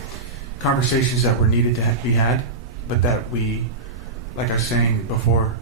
conversations that were needed to be had, but that we, like I was saying before,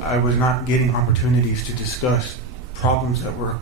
I was not getting opportunities to discuss problems that were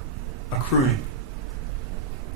accruing.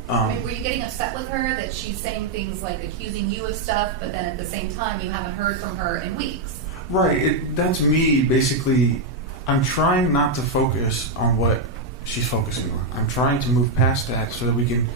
Were you getting upset with her that she's saying things like accusing you of stuff, but then at the same time you haven't heard from her in weeks? Right, that's me. Basically, I'm trying not to focus on what she's focusing on. I'm trying to move past that so that we can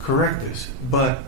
correct this. But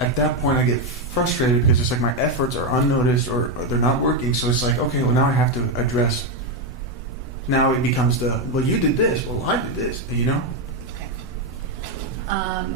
at that point, I get frustrated because it's like my efforts are unnoticed or they're not working. So it's like, okay, well, now I have to address Now it becomes well, you did this, well, I did this, you know? Okay.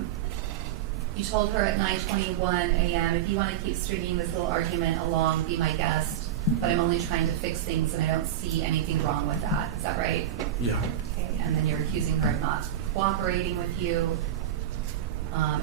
You told her at 9:21 a.m., if you want to keep stringing this little argument along, be my guest, but I'm only trying to fix things and I don't see anything wrong with that. Is that right? Yeah. Okay. And then you're accusing her of not cooperating with you.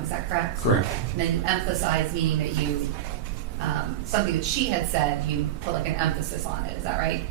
Is that correct? Correct. And then you emphasize, meaning that you, something that she had said, you put like an emphasis on it. Is that right?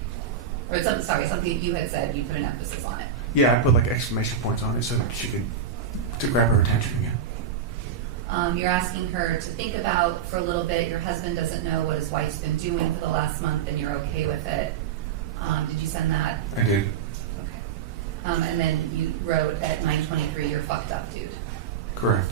Or something that you had said, you put an emphasis on it. Yeah, I put like exclamation points on it so that she could, to grab her attention again. You're asking her to think about for a little bit. Your husband doesn't know what his wife's been doing for the last month, and you're okay with it. Did you send that? I did. Okay. And then you wrote at 9:23, you're fucked up, dude. Correct.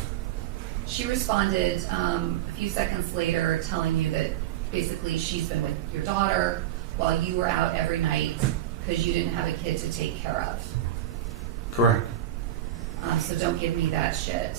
She responded a few seconds later telling you that basically she's been with your daughter while you were out every night because you didn't have a kid to take care of. Correct. So don't give me that shit.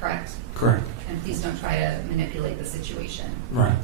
Correct? Correct. And please don't try to manipulate the situation. Right.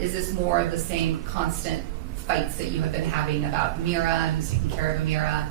Is this more of the same constant fights that you have been having about Amira and who's taking care of Amira?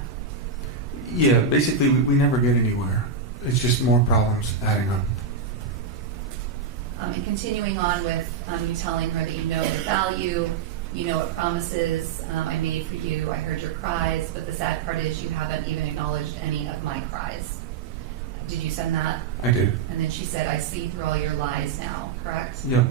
Yeah, basically we never get anywhere. It's just more problems adding up. And continuing on with you telling her that you know the value, you know what promises I made for you, I heard your cries, but the sad part is you haven't even acknowledged any of my cries. Did you send that? I did. And then she said, I see through all your lies now, correct? Yep.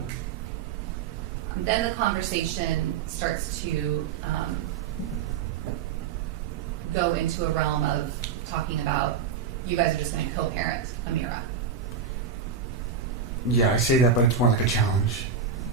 Then the conversation starts to go into a realm of talking about you guys are just going to co-parent Amira. Yeah, I say that, but it's more like a challenge.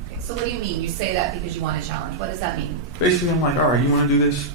Okay, so what do you mean? You say that because you want a challenge. What does that mean? Basically, I'm like, all right, you want to do this?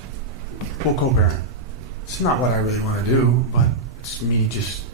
We'll co-parent. It's not what I really want to do, but it's me just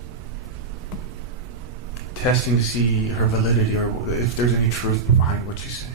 testing to see her validity or if there's any truth behind what she's saying.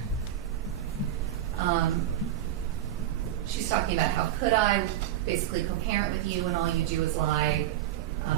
She's talking about how could I basically co-parent with you when all you do is lie.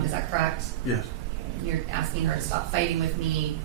Is that correct? Yes. You're asking her to stop fighting with me.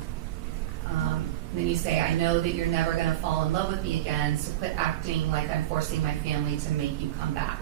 Then you say, I know that you're never going to fall in love with me again, so quit acting like I'm forcing my family to make you come back.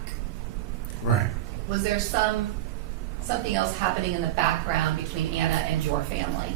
Right. Was there something else happening in the background between Anna and your family?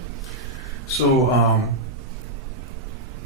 So,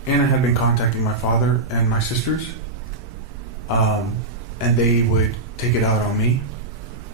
Anna had been contacting my father and my sisters, and they would take it out on me.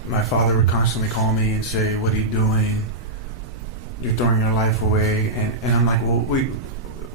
My father would constantly call me and say, what are you doing? You're throwing your life away. And I'm like, well, wait,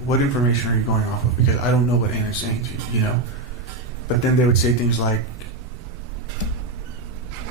what information are you going off of? Because I don't know what Anna's saying to you, you know? But then they would say things like,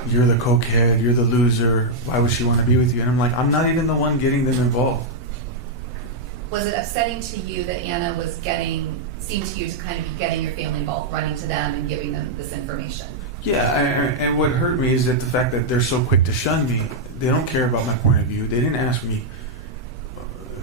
you're the cokehead, you're the loser, why would she want to be with you? And I'm like, I'm not even the one getting them involved. Was it upsetting to you that Anna seemed to you to kind of be getting your family involved, running to them and giving them this information? Yeah, and what hurt me is that the fact that they're so quick to shun me. They don't care about my point of view. They didn't ask me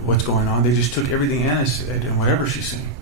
what's going on. They just took everything Anna said and whatever she's saying.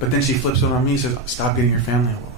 But then she flips it on me and says, stop getting your family involved.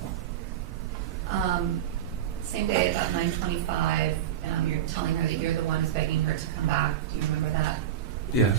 Same day, about 9:25, you're telling her that you're the one who's begging her to come back. Do you remember that? Yes.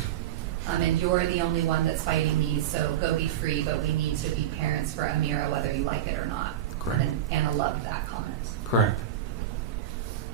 And you're the only one that's fighting me, so go be free, but we need to be parents for Amira, whether you like it or not. Correct. And Anna loved that comment. Correct.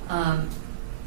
Then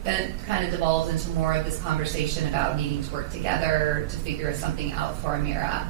it kind of devolves into more of this conversation about needing to work together to figure something out for Amira.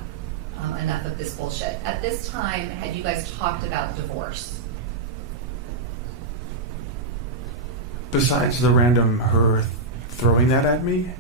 Enough of this bullshit. At this time, had you guys talked about divorce? Besides the random her throwing that at me,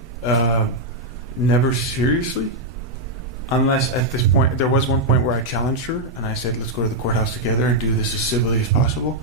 never seriously. Unless at this point, there was one point where I challenged her and I said, let's go to the courthouse together and do this as civilly as possible.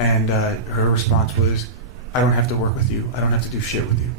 And her response was, I don't have to work with you. I don't have to do shit with you.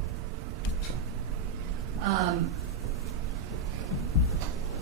So.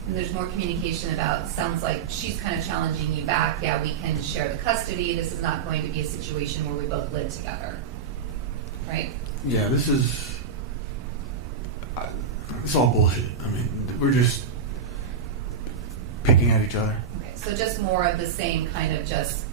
And there's more communication about, sounds like she's kind of challenging you back. Yeah, we can share the custody. This is not going to be a situation where we both live together. Right? Yeah, this is it's all bullshit. I mean, we're just picking at each other. Okay, so just more of the same kind of just,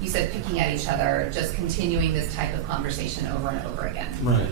you said picking at each other, just continuing this type of conversation over and over again. Right. Okay.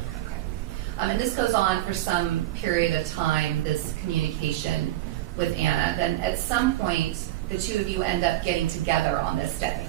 And this goes on for some period of time, this communication with Anna. Then at some point, the two of you end up getting together on this day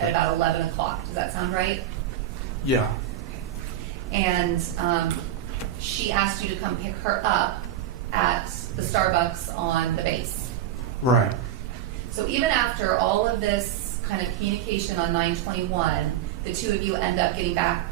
at about 11 o'clock. Does that sound right? Yeah. And she asked you to come pick her up at the Starbucks on the base. Right. So even after all of this kind of communication on 9/21, the two of you end up getting back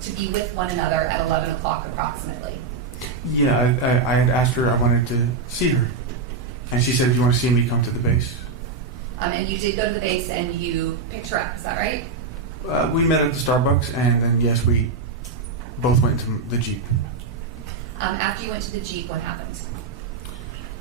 to be with one another at 11 o'clock approximately. Yeah, I had asked her, I wanted to see her. And she said, "Do you want to see me? Come to the base." And you did go to the base and you picked her up, is that right? We met at the Starbucks, and then, yes, we both went into the Jeep. After you went to the Jeep, what happened?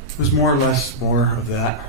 It was more or less more of that.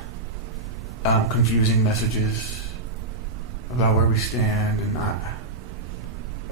Confusing messages about where we stand, and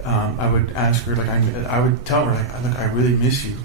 I would ask her, like, I would tell her, like, "Look, I really miss you.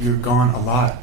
You're gone a lot.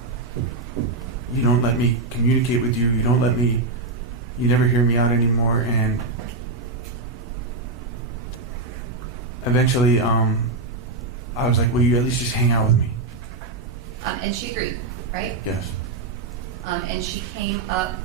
You don't let me communicate with you. You never hear me out anymore." And eventually, I was like, "Will you at least just hang out with me?" And she agreed, right? Yes. And she came up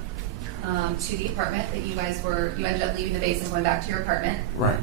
to the apartment that you ended up leaving the base and going back to your apartment. Right.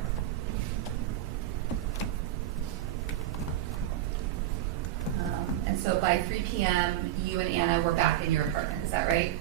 And so by 3 p.m., you and Anna were back in your apartment, is that right?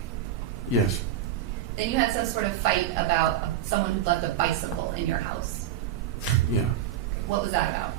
Yes. Then you had some sort of fight about someone who left a bicycle in your house. Yeah. What was that about?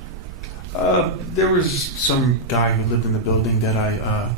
There was some guy who lived in the building that I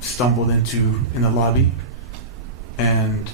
stumbled into in the lobby. And,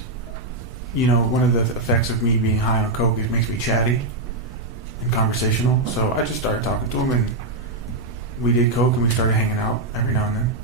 one of the effects of me being high on coke is it makes me chatty and conversational. So I just started talking to him, and we did coke, and we started hanging out every now and then.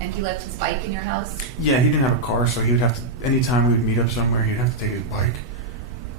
And he left his bike in your house? Yeah, he didn't have a car, so he would have to, anytime we would meet up somewhere, he'd have to take his bike.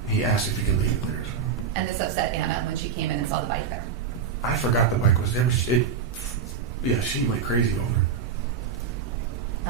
He asked if he could leave it there. So. And this upset Anna when she came in and saw the bike there. I forgot the bike was there. Yeah, she went crazy over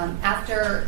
it. After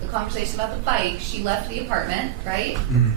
the conversation about the bike, she left the apartment, right? Mm-hmm.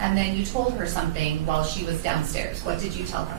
And then you told her something while she was downstairs. What did you tell her?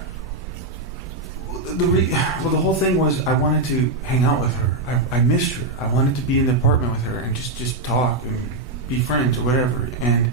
The whole thing was I wanted to hang out with her. I missed her. I wanted to be in the apartment with her and just talk and be friends or whatever. And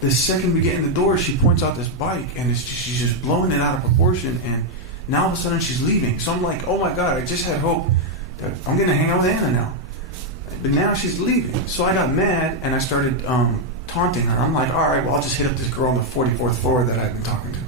the second we get in the door, she points out this bike, and she's just blowing it out of proportion. And now all of a sudden she's leaving. So I'm like, oh my God, I just had hope that I'm going to hang out with Anna now. But now she's leaving. So I got mad and I started taunting her. I'm like, all right, well, I'll just hit up this girl on the 44th floor that I've been talking to.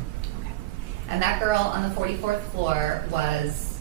And that girl on the 44th floor was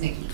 Nikki.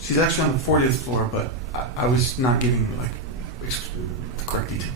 She's actually on the 40th floor, but I was not giving the correct details.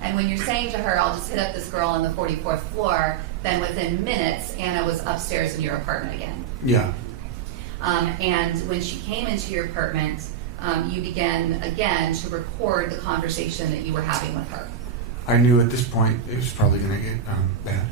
And when you're saying to her, I'll just hit up this girl on the 44th floor, then within minutes, Anna was upstairs in your apartment again. Yeah. And when she came into your apartment, you began again to record the conversation that you were having with her. I knew at this point it was probably going to get bad.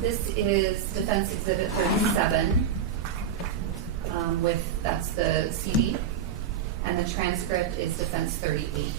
This is Defense Exhibit 37, that's the CD, and the transcript is Defense 38.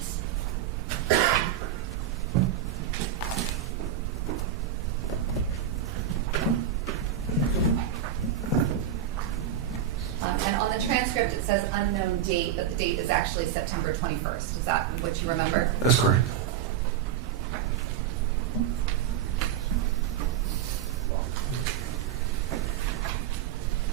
And on the transcript it says unknown date, but the date is actually September 21st. Is that what you remember? That's correct.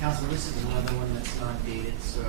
Counsel, this is another one that's not dated, so.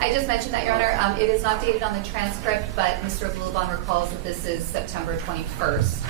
I just mentioned that, Your Honor. It is not dated on the transcript, but Mr. Abulaban recalls that this is September 21st.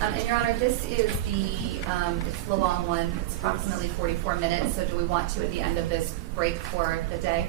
And Your Honor, this is it's the long one. It's approximately 44 minutes. So do we want to, at the end of this, break for the day?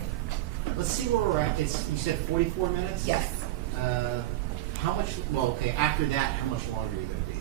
Let's see where we're at. You said 44 minutes? Yes. How much, well, okay, after that, how much longer are you gonna be?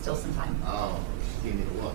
Still some time. Oh, you need to look.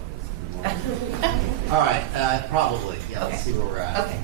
All right, probably, yeah, let's Okay. see where we're at. Okay.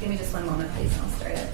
Give me just one moment, please, and I'll start it.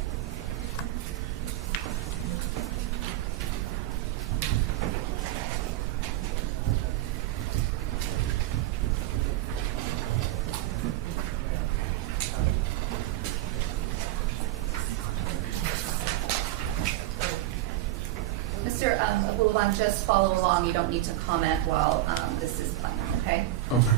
Mr. Abulaban, just follow along. You don't need to comment while this is playing, okay? Okay.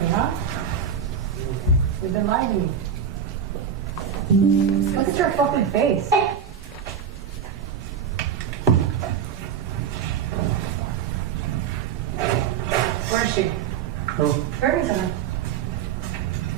Yeah? You've been lying to me. Look at your fucking face. Where is she? Who? Bring me to her.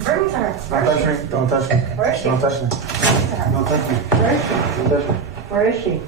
Bring me to her. Don't touch me. Don't touch me. Where is she? Don't touch me. Bring me to her. Don't touch me. Where is she? Don't touch me. Where is she?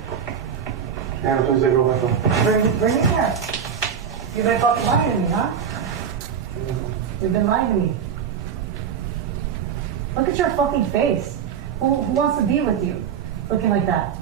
Anna, please take over my phone. Bring me here. You've been fucking lying to me, huh? You've been lying to me. Look at your fucking face. Who wants to be with you looking like that?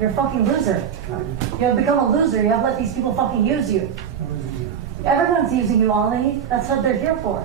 You're a fucking loser. You have become a loser. You have let these people fucking use you. Everyone's using you, Ollie. That's what they're here for.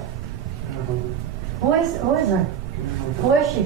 Who is her? Who is she?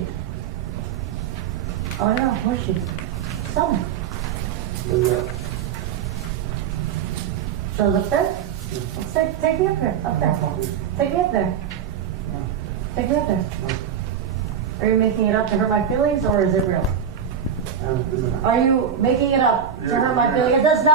Oh no, who is she? Tell me. So up there? Take me up here. Up there. Take me up there. Take me up there. Are you making it up to hurt my feelings, or is it real? Are you making it up to hurt my feelings? It doesn't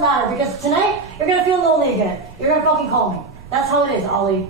matter, because tonight you're gonna feel lonely again. You're gonna fucking call me. That's how it is, Ollie.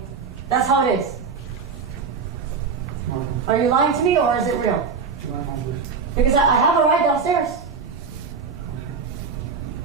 That's how it is. Are you lying to me, or is it real? Because I have a ride downstairs.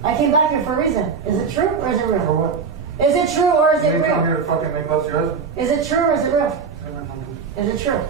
I came back here for a reason. Is it true, or is it For real? what? Is it true, or is You it didn't come here real? to fucking make love to your husband. Is it true, or is it real? Take my phone, please. Is it true?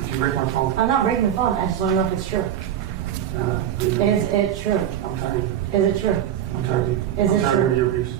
If you break my phone, I'm not breaking the phone. I just want to know if it's true. please. Is it true? I'm tired. Is it true? I'm tired of you. Is I'm it tired true? of your abuse.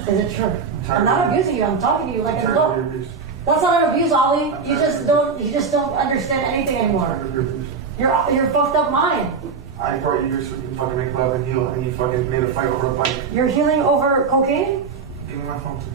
Is it true? tired I'm not of it. abusing you. I'm talking to you like I'm an tired of your adult. abuse. That's not an abuse, Ollie. I'm You tired just of don't. You just don't understand anything I'm anymore. tired of your abuse. You're fucked up mind. I brought you here so you can fucking make love and heal, and you fucking made a fight over a bike. You're healing over cocaine. Give me my phone, please.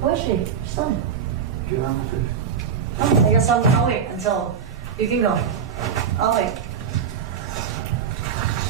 Who is she? Son. Get out of my face. Oh, I guess I'll wait until you can go. I'll wait.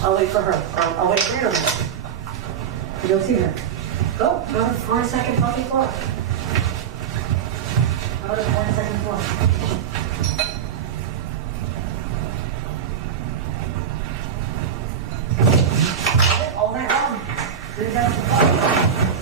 I'll wait for her. Or I'll wait for you to go. You don't see her. Go to the 42nd fucking floor. Go to the 42nd floor. All night long. Three times a day.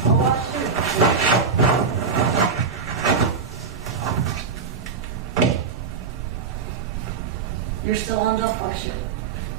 I'll watch you. You're still on the fuck shit.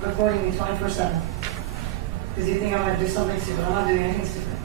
Recording me 24/7. Because you think I'm gonna do something stupid. I'm not doing anything stupid.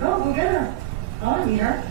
Go get her. I want to meet her.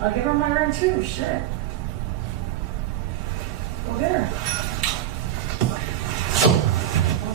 I'll give her my ring too. Shit. Go get her. That's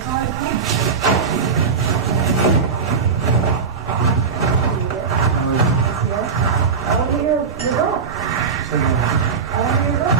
all I come. I want to be your girl. I want to be your girl.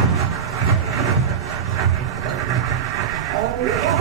I want to be your girl.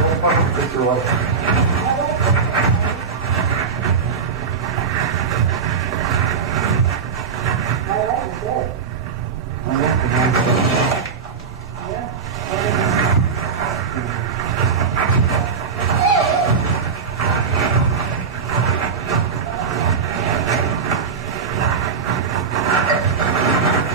Don't fucking fix your life. My life is dead. I'm not the Yeah.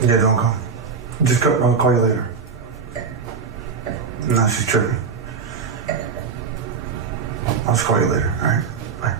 Yeah, don't come. Just go. I'll call you later. No, she's tripping. I'll just call you later. All right. Bye.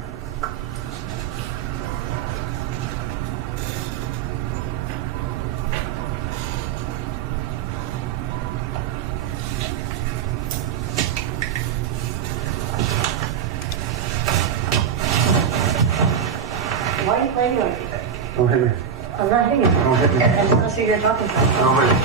Why are you playing like this? Don't hit me. I'm not hitting you. Don't hit me. And that's who you're talking to. Don't hit me.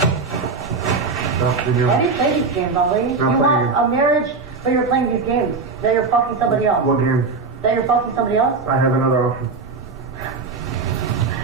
Stop the Why do you play these games, Ali? You playing want games. a marriage, but you're playing these games. That you're fucking somebody else. What game? That you're fucking somebody else? I have another option.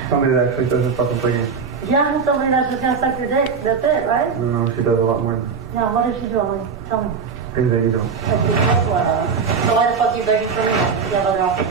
Somebody that actually doesn't fucking play games. Yeah, somebody that's just gonna suck your dick. That's it, right? No, she does a lot more than Yeah, what did she do, Ali? Tell me. things that you don't. So why the fuck are you begging for me? You have other options.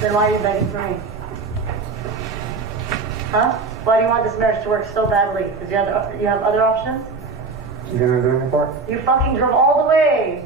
Then why are you begging for me? Huh? Why do you want this marriage to work so badly? Because you have other options? You gonna do anything for it? You fucking drove all the way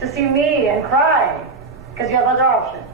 to see me and cry because you have other options.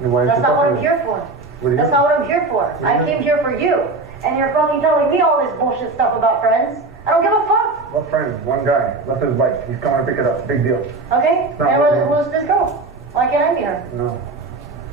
Then why That's you not what fucking I'm here for. What do you That's mean? not what I'm here for. I came here for you. And you're fucking telling me all this bullshit stuff about friends. I don't give a fuck. What friend? One guy left his bike. He's coming to pick it up. Big deal. Okay? No, And no. who's this girl? Why can't I meet her? No.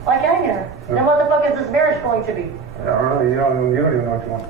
Why can't I meet her? Then what the fuck is this marriage going to be? I don't know. You don't even know what you want.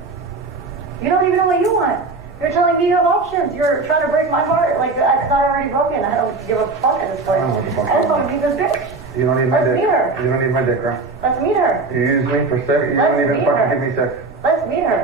You don't even know what you want. You're telling me you have options. You're trying to break my heart. Like, it's not already broken. I don't give a fuck at this point. I don't know what the fuck I just you want to meet this bitch. You don't need my Let's dick. meet her. You don't need my dick, right? Let's meet her. You use me for sex. You Let's don't even meet fucking her. give me sex. Let's meet her.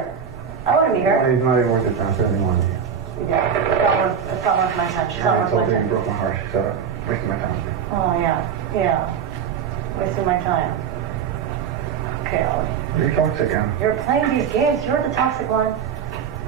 I want to meet her. He's not even worth it. I'm spending money. Yeah, it's not worth my time. She's I not worth told my you you time. broke my heart. Shut up. Wasting my time. Oh, yeah. Wasting my time. Okay, Ollie. You're toxic, man. You're playing these games. You're the toxic one.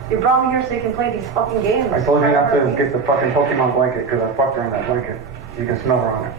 You brought me here so you can play these fucking games. I told you not to get the fucking Pokemon blanket because I fucked her in that blanket. You can smell her on it.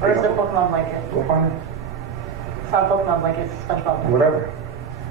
Where's the Pokemon blanket? Go find it. It's not a Pokemon blanket, it's a SpongeBob blanket. Whatever.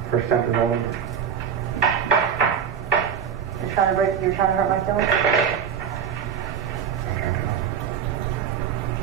First sentence all over. You're trying to hurt my feelings?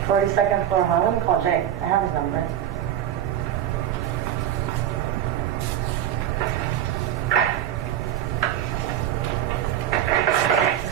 42nd floor, huh? Let me call Jay. I have his number.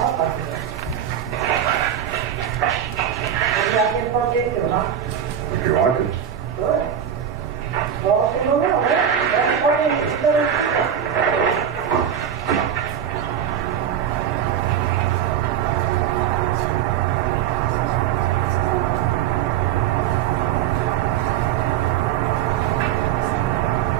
I'll fuck you. What you asking for Jay too, huh? If you want to. Good. Well, we don't know, right? That's funny.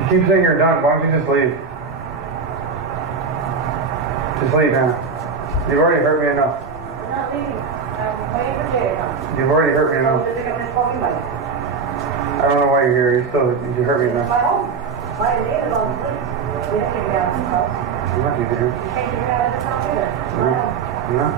You keep saying you're done. Why don't you just leave? Just leave, Anna. You've already hurt me enough. I'm not leaving. I'm waiting for Jay to come. You've already hurt me I'm enough. going to pick up this fucking money. I don't know why you're here. You hurt me enough. My home. My name is on the list. We didn't kick me out of this house. I'm not here. You can't kick me out of this house either. It's my home. I'm not.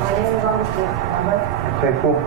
My name is on the list. Remember? Okay, cool.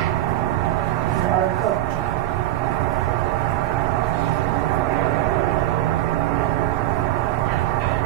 You're our cook.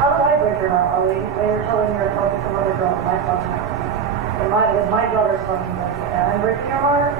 How do I break your heart, Ollie? When you're telling me you're talking to some other girl, my fucking heart. With my daughter's fucking money. And I'm breaking your heart?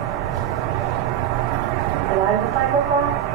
And I'm the psychopath?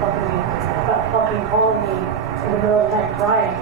fucking calling me in the middle of the night crying.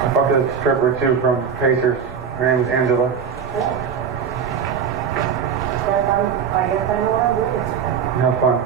I fucked a stripper too from Pacers. Her name is Angela. I guess I know what I'm doing. Have fun.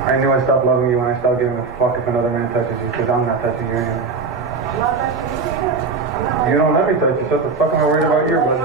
I knew I stopped loving you when I stopped giving a fuck if another man touches you, because I'm not touching you anyway. I'm not touching you either. I'm not. You don't let me touch you, so what the fuck am I worried about your blood?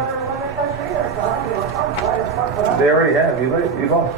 They already have. You lost. You don't know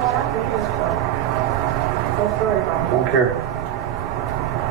what I'm doing. So sorry, bro. Don't care.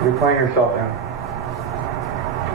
You're playing yourself in.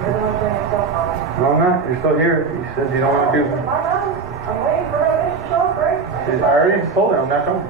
You're the one playing yourself, Mama. No, I'm not. You're still here. You said you don't want to do it. I'm waiting for that bitch to show up, right? I already told her I'm not coming.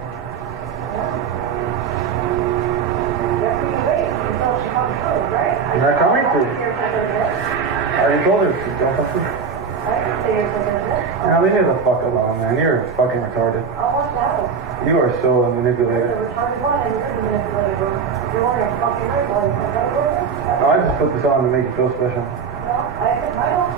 Yes, we can wait until she comes through, right? You're not coming through. I already told her she's going to come through. I didn't say you're supposed to. Now leave me the fuck alone, man. You're fucking retarded. I want that. You are so You're manipulated. the retarded one and you're the manipulated one. You're wearing a fucking red one. No, I just put this on to make you feel special. No, I don't.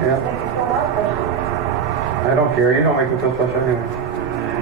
Yeah. Thank you so much. I don't care. You don't make me feel special anyway.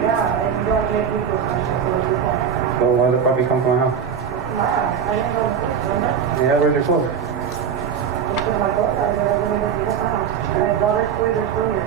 Yeah, and you don't make me feel special. So it's your fault. So why the fuck you come to my house? I didn't go to sleep, remember? Yeah, where's your clothes? Look at my clothes. I was going to get my house. And I brought her through the swinger.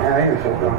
Yeah, you're so dumb.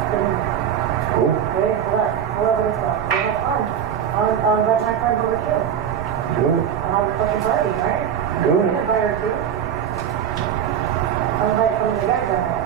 Cool. Wait, what? Whoever it's up. We'll have fun. I'll invite my friends over too. Do it. I'll have a fucking party, right? Do You it. can invite her too. I'll invite some of the guys down there.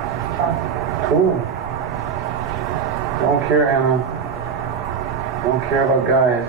Cool. Don't care, Anna. Don't care about guys.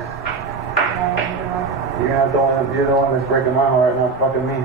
You're the one that's breaking my heart, not fucking me.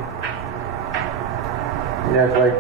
Yeah, it's like,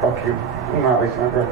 fuck you. I'm not wasting my breath.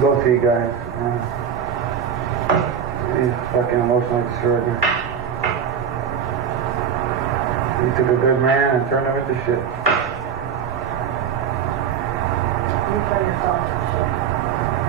Go to you guys. He's fucking emotionally destroyed me. You took a good man and turned him into shit. You turn yourself to shit.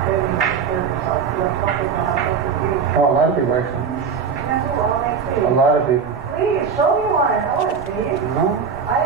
Baby, you turn yourself. You're fucking not fucking you. Oh, a lot of people actually. Yeah, who all makes me? A lot of people. Please, show me one. I want to see. No, I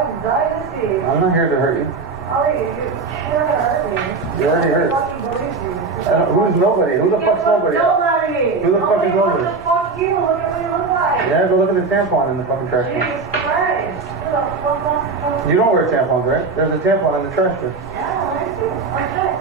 am dying to see. I'm not here to hurt you. Ollie, you're not gonna hurt me. You already hurt. Fucking believe you. Who's nobody? Who the fuck's nobody? Nobody. Who the fuck is nobody? What the fuck you? Look at what you look like. Yeah, go look at the tampon in the fucking trash can. Jesus Christ. Who the fuck wants to You don't wear tampons, right? There's a tampon in the trash can. Yeah, I see. Okay.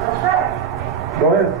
That's right. Go ahead.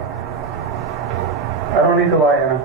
I don't need to lie, Anna.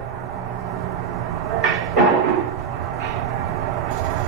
I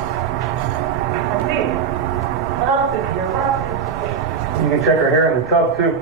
see. What else is here? What else is here? You can check her hair in the tub, too.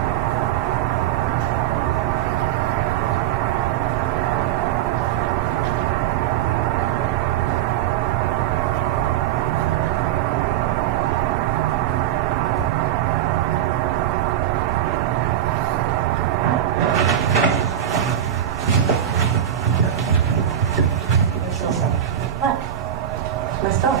My stuff.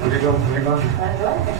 Where you going? Where you going? I like it.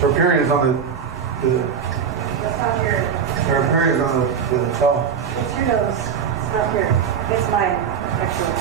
Her period is on the That's not here. There are periods on the towel. It's your nose. It's not here. It's mine, actually.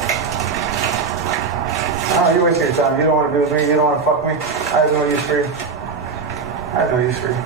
Oh, you wasting your time. You don't want to be with me. You don't want to fuck me. I have no use for you. I have no use for you.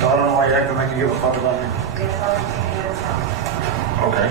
So I don't know why you're acting like you give a fuck about me. It's hard to get us out. Okay.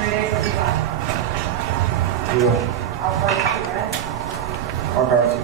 3 days will be fine. You I'll fight you, right? are powerful.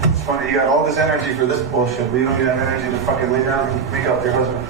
It's funny, you got all this energy for this bullshit, but you don't even have energy to fucking lay down and make up with your husband.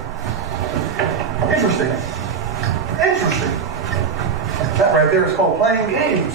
Interesting. Interesting. That right there is called playing games.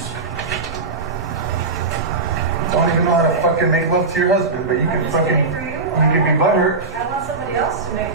Don't even know how to fucking make love to your husband, but you can fucking, you can be butthurt. I want somebody else to make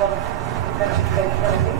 love than me.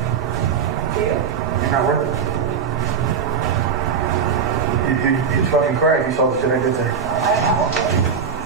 Do you? You're not worth it. You'd fucking cry if you saw the shit I did there. I hope so.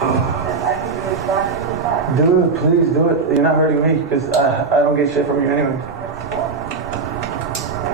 I think you're exactly the fact. Do it, please do it. You're not hurting me, because I don't get shit from you anyway.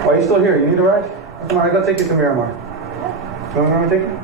Why are you still here? You need a ride? Come on, I gotta take you to Miramar. You want me to take you?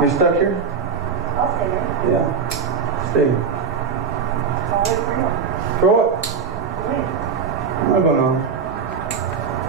You're stuck here? I'll stay here. Yeah. Stay here. I'll wait for you. For what? Leave. I'm not going on.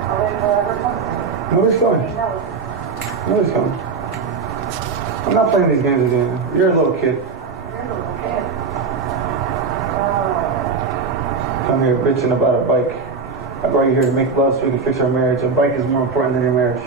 I'll wait for whatever comes. Nobody's going. He knows. Nobody's coming. I'm not playing these games again. You're a little kid. You're a little kid. Come here bitching about a bike. I brought you here to make love so we can fix our marriage. A bike is more important than your marriage.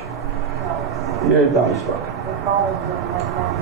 You're dumb as fuck. The problems that you have now.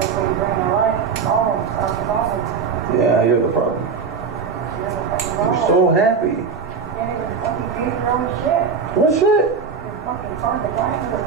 That's what you bring in life. Problems after problems. Yeah, you're the problem. You're the fucking You're problem. so happy. You can't even fucking pay for your own shit. What shit? You're fucking hard to find for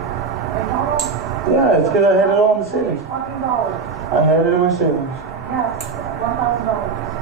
Yeah, it's because I had it all in the savings. fucking dollars. I had it in my savings. Yes, $1,000.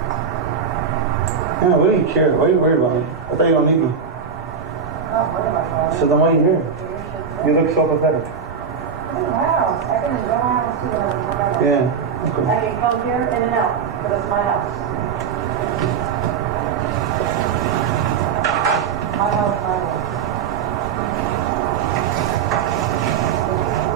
Yeah, what do you care? Why are you worried about me? I thought you don't need me. Not worried about that. So then why are you here? Your shit's You look so pathetic. in my house. I can enjoy my house too. Yeah. I Okay. can come here in and out, but it's my house. My house, my house.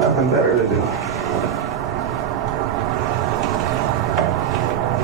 Nothing better to do.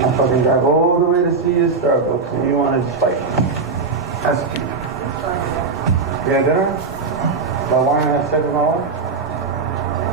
I fucking drive all the way to see you at Starbucks and you want to just fight. That's cute. You had dinner? About wine and a sip of my wife?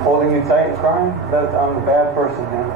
Holding me tight and crying? I'm a bad person, man.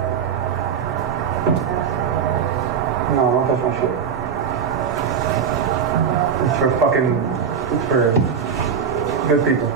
No, don't touch my shit. It's for good people.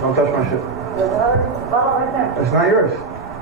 Don't touch my shit. There's another bottle right there. It's not yours.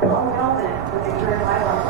I'm helping it, but you're in my house.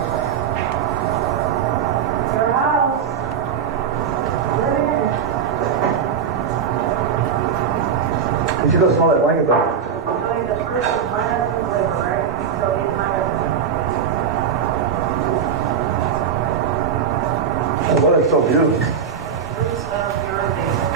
It's your house. Live in it. You should go smell that blanket though. I'm doing the fruit of my husband's labor, right? So he's my husband. Oh, what is so beautiful. Fruits of your labor.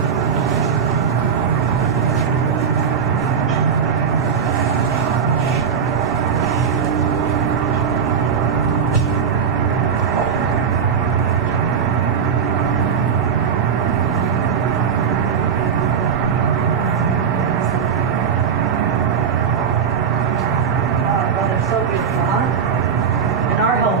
So beautiful, huh? In our home.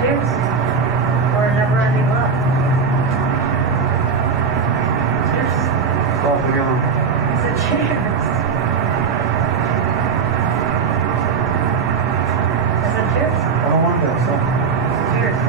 Cheers. Or a never-ending love. Cheers. Stop again. I said cheers. I said cheers. I don't want that stuff. Cheers.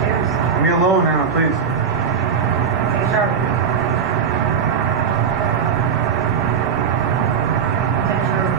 Cheers. Leave me alone, Anna, please. Take a shower. Take a shower.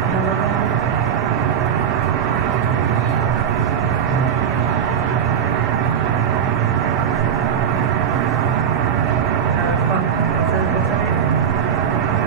You know what?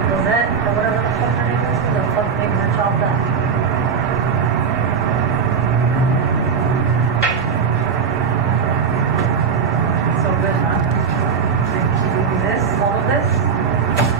Rosette, or whatever the fuck her name is, the fuck things are chopped up. So good, huh? She gave me this, all of this.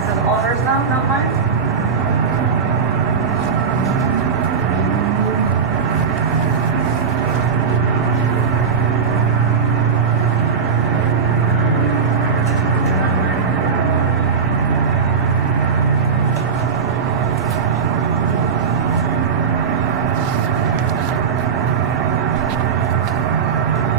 This is all hers now, not mine.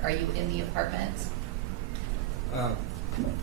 Are you in the apartment?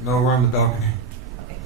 No, we're on the balcony. Okay.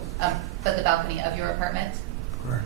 But the balcony of your apartment? Correct.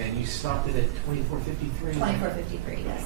And you stopped it at 2453? 2453, yes.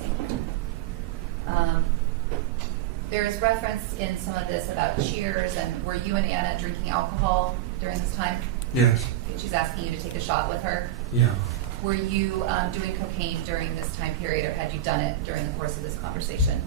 There is reference in some of this about cheers, and were you and Anna drinking alcohol during this time? Yes. She's asking you to take a shot with her. Yeah. Were you doing cocaine during this time period, or had you done it during the course of this conversation?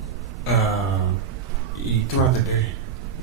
Throughout the day,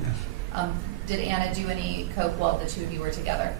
yes. Did Anna do any coke while the two of you were together?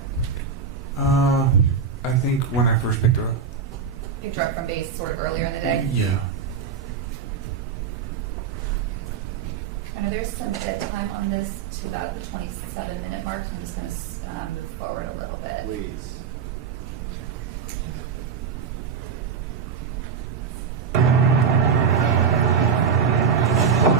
I think when I first picked her up. Picked her up from base sort of earlier in the day? Yeah. I know there's some dead time on this to about the 27-minute mark, so I'm just going to move forward a little bit. Please.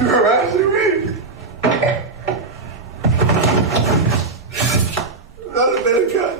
You're harassing me. Not a bad guy.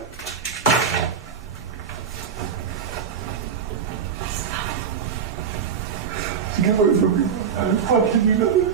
Get away from me. I'm fucking you nothing.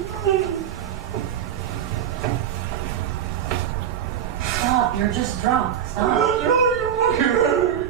Stop, you're just drunk. Stop. You're fucking hurting me.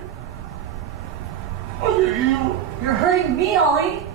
Fucking you. You're hurting me, Ollie.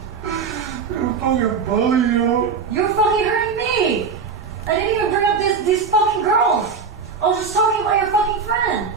You're a fucking bully, you. You're fucking hurting me. I didn't even bring up these fucking girls. I was just talking about your fucking friend.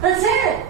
That's it.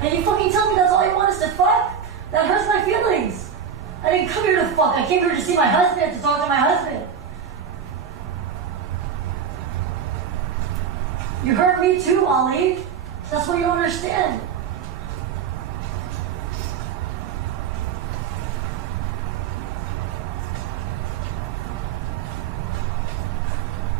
And you fucking tell me that's all you want is to fuck? That hurts my feelings. I didn't come here to fuck. I came here to see my husband, to talk to my husband. You hurt me too, Ollie. That's what you don't understand.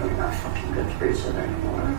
We're not fucking good for each other anymore.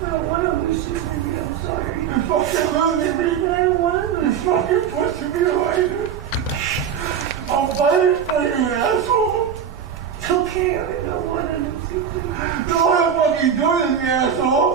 I don't want to lose you, baby. I'm sorry. You're fucking losing me. I don't want to You're lose you. fucking pushing me away. I'll fight for you, asshole. It's okay. I don't want to lose you. You know what I'm fucking doing, you asshole.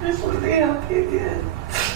I just want to be happy again.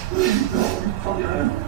Please don't. You fucking asshole.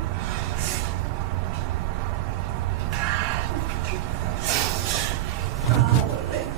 Oh, what am I doing?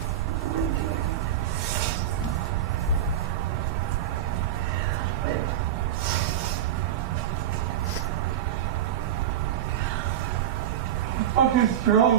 Fucking strong.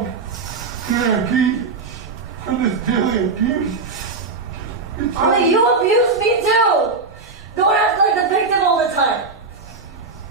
You're abused from this daily abuse. Ollie, you abuse me too! Don't act like the victim all the time.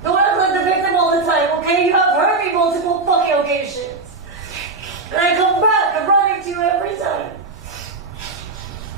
Don't act like the victim all the time, okay? You have hurt me multiple fucking occasions. And I come back, I'm running to you every time.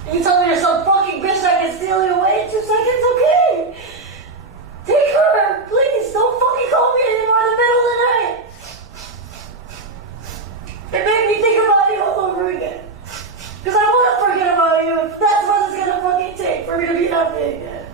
And you tell me you're some fucking bitch that can steal you away in 2 seconds, okay? Take her, please. Don't fucking call me anymore in the middle of the night. It made me think about you all over again. Because I want to forget about you if that's what it's going to fucking take for me to be happy again.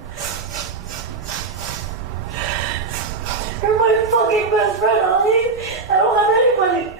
You're my fucking best friend, Ollie. I don't have anybody.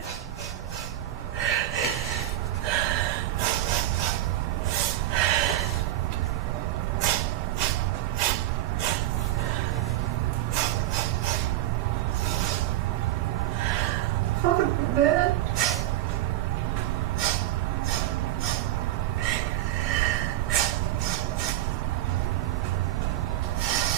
Fucking man.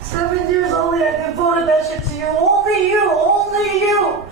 Seven years only, I devoted that shit to you. Only you, only you.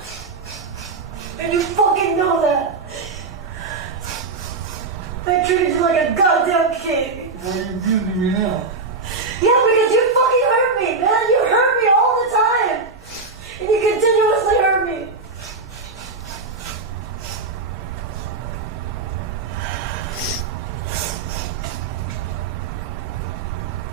And you fucking know that. I treated you like a goddamn king. Why are you abusing me now? Yeah, because you fucking hurt me, man. You hurt me all the time. And you continuously hurt me.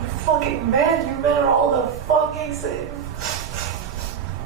You fucking man, you men are all the fucking same.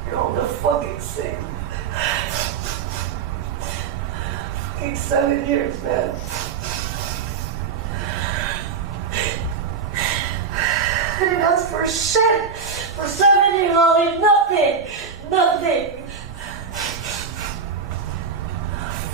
You're all the fucking same. Fucking 7 years, man. I didn't ask for shit for 7 years, Ollie. Nothing. Nothing.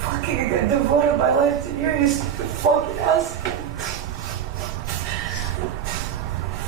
Fucking, I got devoted my life to you, you stupid fucking ass.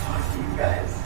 Fuck you guys.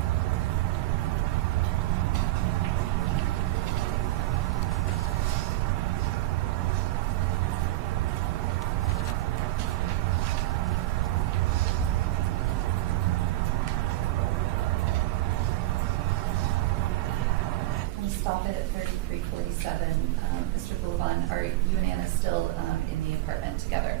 stop it at 3347. Mr. Abulaban, are you and Anna still in the apartment together?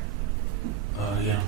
Yeah.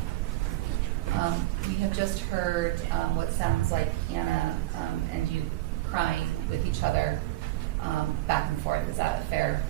We have just heard what sounds like Anna and you crying with each other back and forth. Is that a fair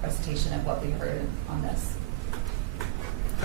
presentation of what we heard on this?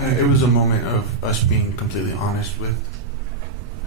It was a moment of us being completely honest with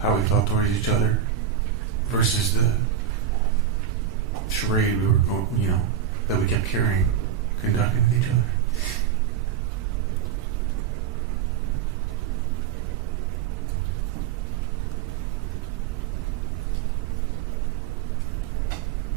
how we felt towards each other versus the charade we were going, that we kept conducting with each other.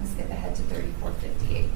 Let's skip ahead to 3458.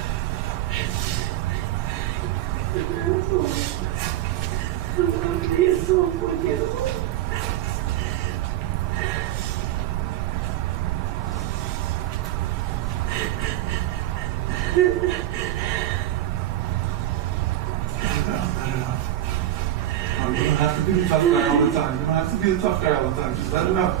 You don't have to be the tough guy all the time. You don't have to be the tough guy all the time. Just let it out.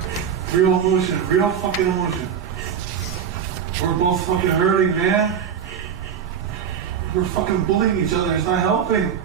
Real emotion. Real fucking emotion. We're both fucking hurting, man. We're fucking bullying each other. It's not helping.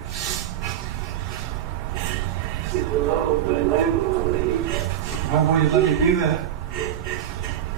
Why won't you let me be that?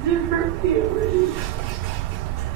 You hurt me already.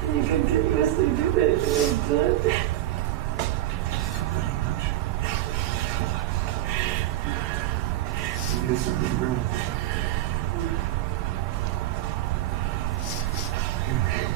And you continuously do that to me, son. Get something real.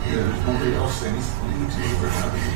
Yeah, there's nobody else that needs to be for having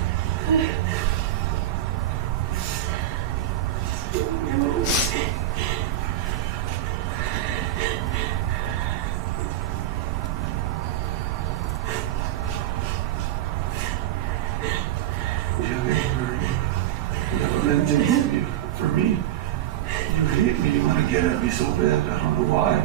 for me, you hate me, you want to get at me so bad, I don't know why.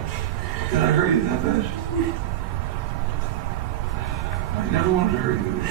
Did I hurt you that bad? I never wanted to hurt you.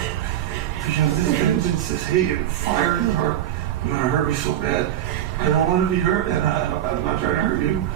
Because you have this vengeance, this hate, and fire in your heart. You want to hurt me so bad. I don't want to be hurt, and I'm not trying to hurt you.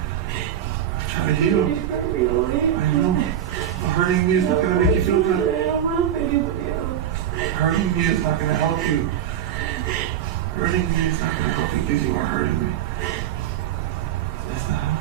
I'm trying to heal. I know. But hurting me is not going to make you feel good. Hurting me is not going to help you. Hurting me is not going to help you because you are hurting me. That's not how.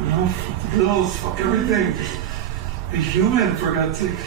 No, fuck the bills, fuck everything. Just be human, for God's sake.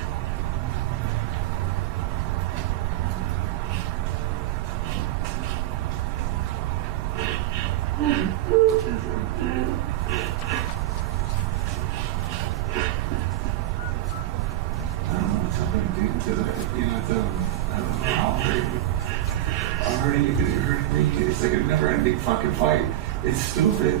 I'm hurting you because you're hurting me. It's like a never-ending fucking fight. It's stupid.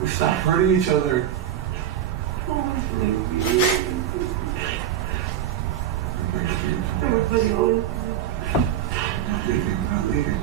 We stop hurting each other. I'm not leaving.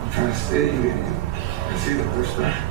I'm trying to stay. I see the perspective.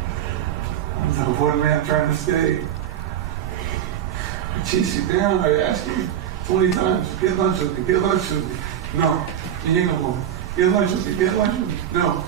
I'm the one man trying to stay. I chase you down. I ask you 20 times, get lunch with me, get lunch with me. No, you ain't gonna move. Get lunch with me, get lunch with me. No.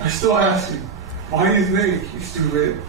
I still ask you, why do you think, you stupid?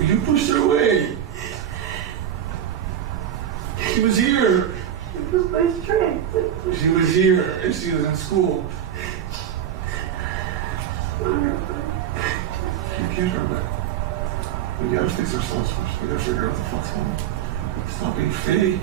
You pushed her away. She was here. It was my strength. She was here and she was in school. You can't hurt back. We gotta fix ourselves first. We gotta figure out what the fuck's going on. Stop being fake.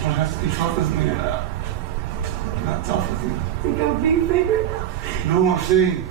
don't have to be tough with me. I'm not tough with you. Think I'm being fake now? No, I'm saying.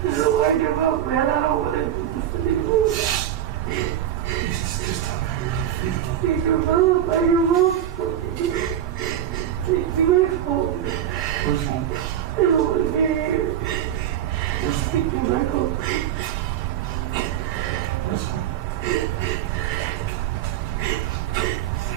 I don't want to give up, man. I don't want to do this anymore. Just tell me how you're feeling. Take your mom, by your mom. Take me back home. Where's home? I don't want to be here. Where's Take home? me back home. Where's home?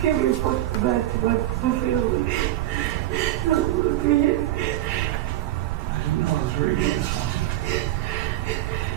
Give me fucking back to my family. I don't want to be here. I didn't know I was ready to do this one.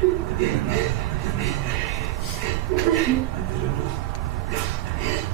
I didn't know.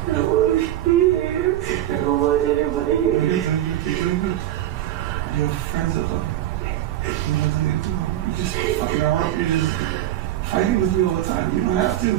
I don't want to be here. I don't want anybody here. You're doing good. You have friends that love you. You have nothing to do. You just fucking around. You're just fighting with me all the time. You don't have to.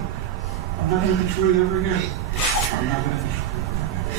I'm not going to control you ever again. I'm not going to control you ever again.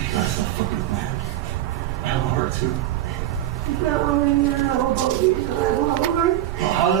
You guys stop fucking with my head. I have a heart too. Not only you know about me, but I don't have a heart. How do I?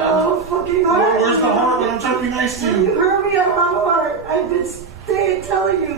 Oh, fucking heart. Where's the heart when I'm trying to be nice to You you? hurt me, I don't have a heart. I've been telling you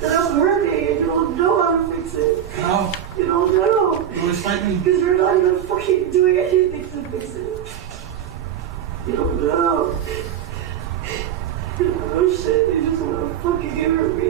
that I'm hurting and you don't know how to fix it. How? You don't know. You always fight me. Because you're not even fucking doing anything to fix it. You don't know. You don't know shit. You just want to fucking hurt me.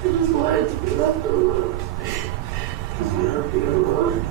I just wanted to be left alone. I just want to be alone.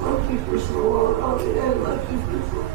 Love you for so long. Oh, yeah, I love you for so long.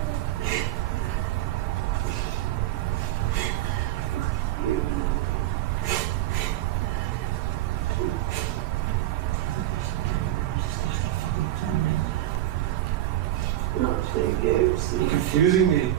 Not playing games. You're confusing me.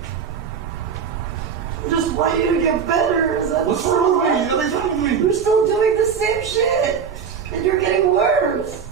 I just want you to get better. Is that What's wrong with me? Nothing's wrong with me. You're still doing the same shit. And you're getting worse.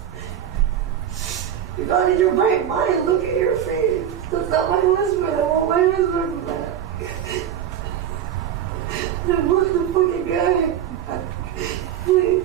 You're not in your right mind. Look at your face. That's not my husband. I want my husband back. I want the fucking guy. Please.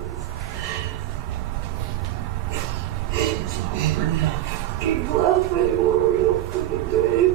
Keep laughing. What are you fucking doing?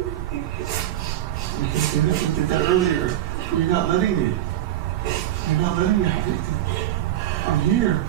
You did that earlier. You're not letting me. You're not letting me have anything. I'm here.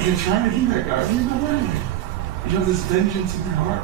You're trying to be that guy. You're not letting me. You have this vengeance in your heart.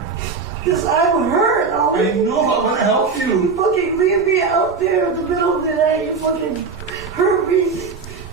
Because I'm hurt. I know. I want to help You you. fucking leave me out there in the middle of the night. You fucking hurt me.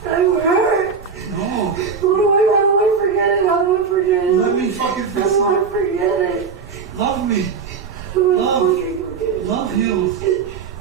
I'm hurt. No. How do I forget it? How do I forget it? Let me fucking How fix do I it. forget it? Love me. How do I Love. fucking forget it? Love heals. Love.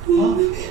Love heals.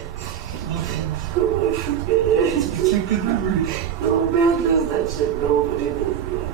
How do I forget it? It's a good memory. No man does that shit. Nobody does that.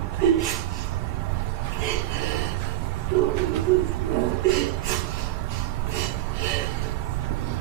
Nobody does that.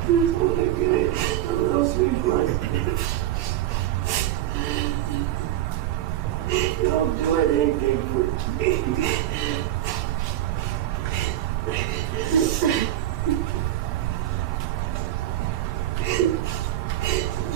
Here's what I get. What else we find? You don't do anything for me.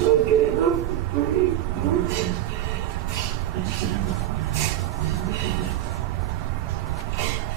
Don't get enough for me.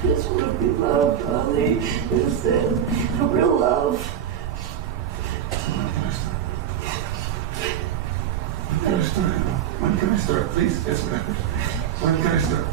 This would be love, honey. Instead, a real love. When can I start? Please, yes, when can I start?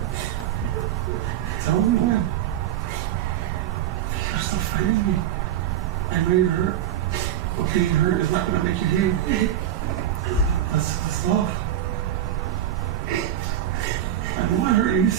Tell me when. You're still fighting me. I know you're hurt. But being hurt is not going to make you heal. Let's love. I know I hurt you.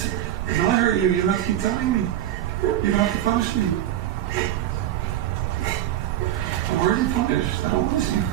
I know I hurt you. You don't have to keep telling me. You don't have to punish me. I'm already punished. I don't want to see you.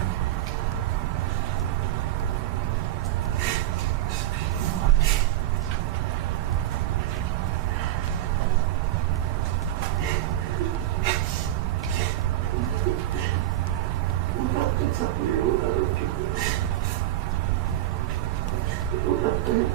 I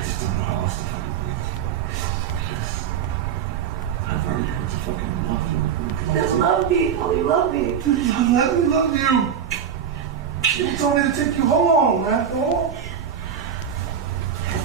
just don't know how else to fucking breathe. Because I've already hurt to fucking love you. Just love me. Only love me. Let me love you. You told me to take you home, asshole.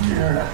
Yeah.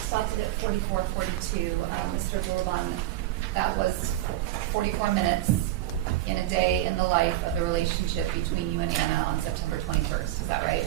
Stopped it at 44:42. Mr. Abulaban, that was 44 minutes in a day in the life of the relationship between you and Anna on September 21st. Is that right?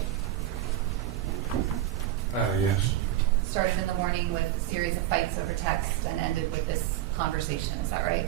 Yes. Started in the morning with a series of fights over text and ended with this conversation. Is that right?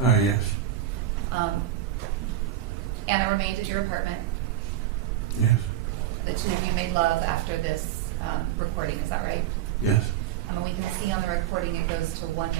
Yes. Anna remained at your apartment. Yes. The two of you made love after this recording. Is that right? Yes. And we can see on the recording it goes to 1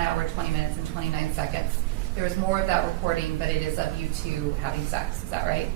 hour, 20 minutes, and 29 seconds. There is more of that recording, but it is of you two having sex. Is that right?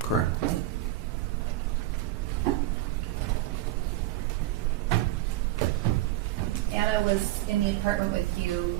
Correct. Anna was in the apartment with you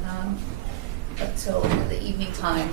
up till the evening time.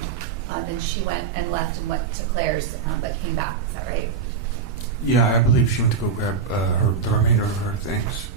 Then she went and left and went to Claire's, but came back. Is that right? Yeah, I believe she went to go grab the remainder of her things.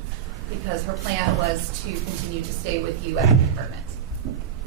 Because her plan was to continue to stay with you at the apartment.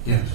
Yes.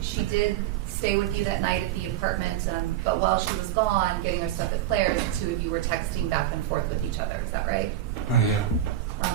She did stay with you that night at the apartment, but while she was gone getting her stuff at Claire's, the two of you were texting back and forth with each other. Is that right? Yeah.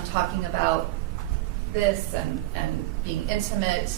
Talking about this and being intimate,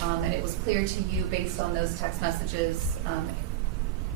and it was clear to you based on those text messages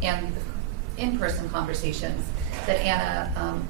and in-person conversations that Anna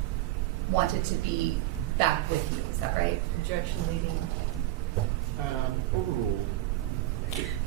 wanted to be back with you. Is that right? Objection leading.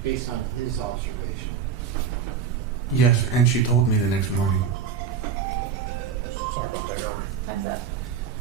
Based on his observation. Yes, and she told me the next morning. Sorry about that, Robert. Time's up.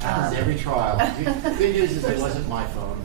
Happens every trial. Good news is it wasn't my phone.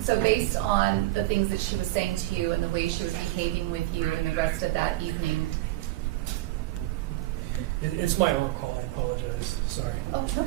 So based on the things that she was saying to you and the way she was behaving with you and the rest of that evening. It's my own call. I apologize. Sorry. Oh, no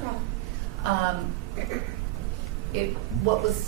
problem.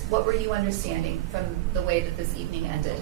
What were you understanding from the way that this evening ended?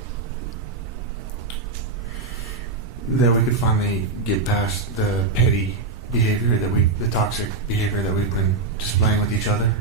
That we could finally get past the petty behavior the toxic behavior that we've been displaying with each other,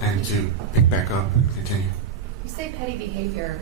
and to pick back up and continue. You say petty behavior,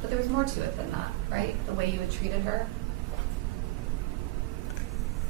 but there was more to it than that, right? The way you had treated her?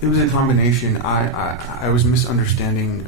It was a combination. I was misunderstanding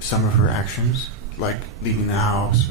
some of her actions, like leaving the house.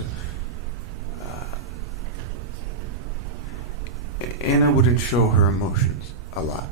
Anna wouldn't show her emotions a lot.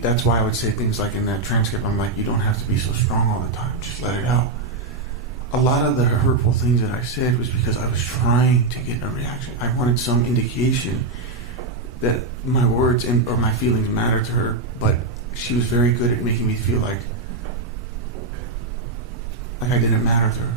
That's why I would say things like in that transcript, I'm like, you don't have to be so strong all the time, just let it out. A lot of the hurtful things that I said was because I was trying to get a reaction. I wanted some indication that my words or my feelings mattered to her, but she was very good at making me feel like I didn't matter to her.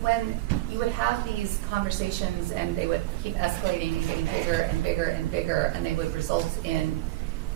When you would have these conversations and they would keep escalating and getting bigger and bigger and bigger, and they would result in,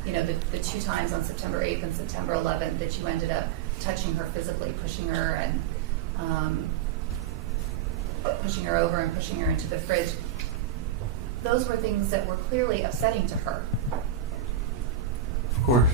the two times on September 8th and September 11th that you ended up touching her physically, pushing her and pushing her over and pushing her into the fridge. Those were things that were clearly upsetting to her. Of course.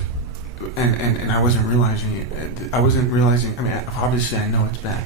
And I wasn't realizing it. I wasn't realizing, obviously I know it's bad.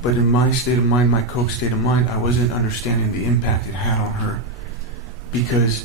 But in my state of mind, my coke state of mind, I wasn't understanding the impact it had on her. Because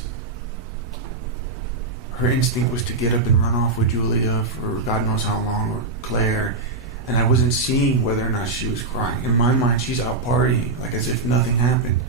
her instinct was to get up and run off with Julia for God knows how long, or Claire. And I wasn't seeing whether or not she was crying. In my mind, she's out partying, like as if nothing happened.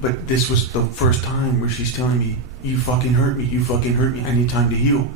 But this was the first time where she's telling me, you fucking hurt me, I need time to heal.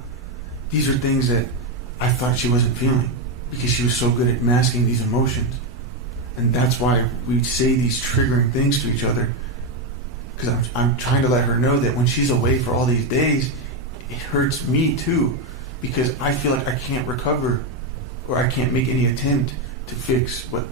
These are things that I thought she wasn't feeling, because she was so good at masking these emotions. And that's why we say these triggering things to each other, because I'm trying to let her know that when she's away for all these days, it hurts me too, because I feel like I can't recover, or I can't make any attempt to fix what,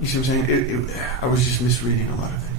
you see what I'm saying? I was just misreading a lot of things.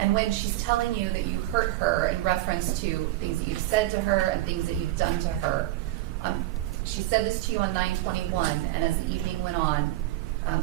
And when she's telling you that you hurt her in reference to things that you've said to her and things that you've done to her, she said this to you on 9/21, and as the evening went on,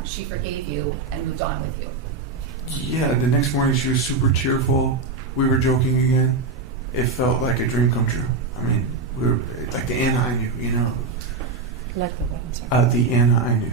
she forgave you and moved on with you. Yeah, the next morning she was super cheerful. We were joking again. It felt like a dream come true. I mean, we were like the Anna I knew, you know. Like the what? I'm sorry. The Anna I knew.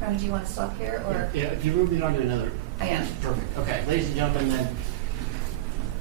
Ronnie, do you want to stop here, or? Yeah, if you're moving on to another. I am. Perfect. Okay, ladies and gentlemen,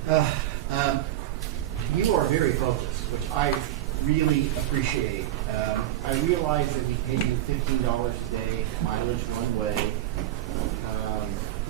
then, you are very focused, which I really appreciate. I realize that we pay you $15 a day, mileage one way.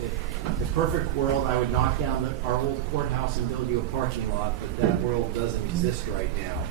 If the perfect world, I would knock down our old courthouse and build you a parking lot, but that world doesn't exist right now.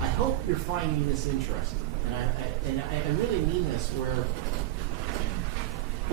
I hope you're finding this interesting, and I really mean this, where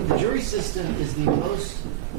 the jury system is the most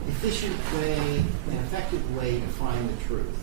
efficient way and effective way to find the truth.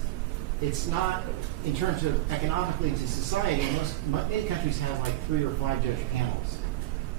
It's not, in terms of economically to society, many countries have like 3 or 5 judge panels,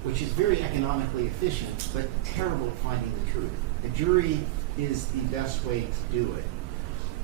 which is very economically efficient, but terrible at finding the truth. A jury is the best way to do it.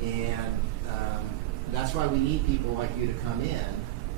And that's why we need people like you to come in.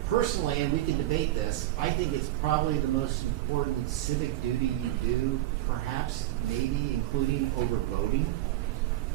Personally, and we can debate this, I think it's probably the most important civic duty you do, perhaps, maybe including over voting.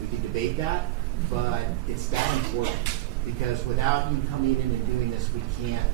We can debate that, but it's that important, because without you coming in and doing this, we can't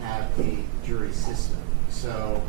have a jury system. So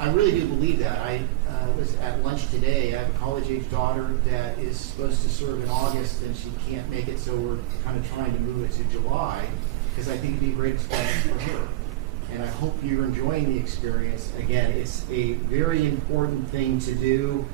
I really do believe that. I was at lunch today. I have a college-age daughter that is supposed to serve in August, and she can't make it, so we're kind of trying to move it to July, because I think it'd be a great experience for her. And I hope you're enjoying the experience. Again, it's a very important thing to do.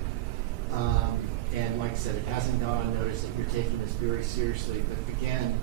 And like I said, it hasn't gone unnoticed that you're taking this very seriously. But again,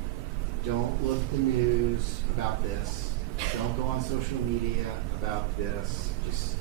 don't look at the news about this. Don't go on social media about this. Just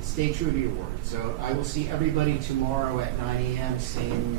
stay true to your word. So I will see everybody tomorrow at 9 a.m. Same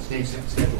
schedule.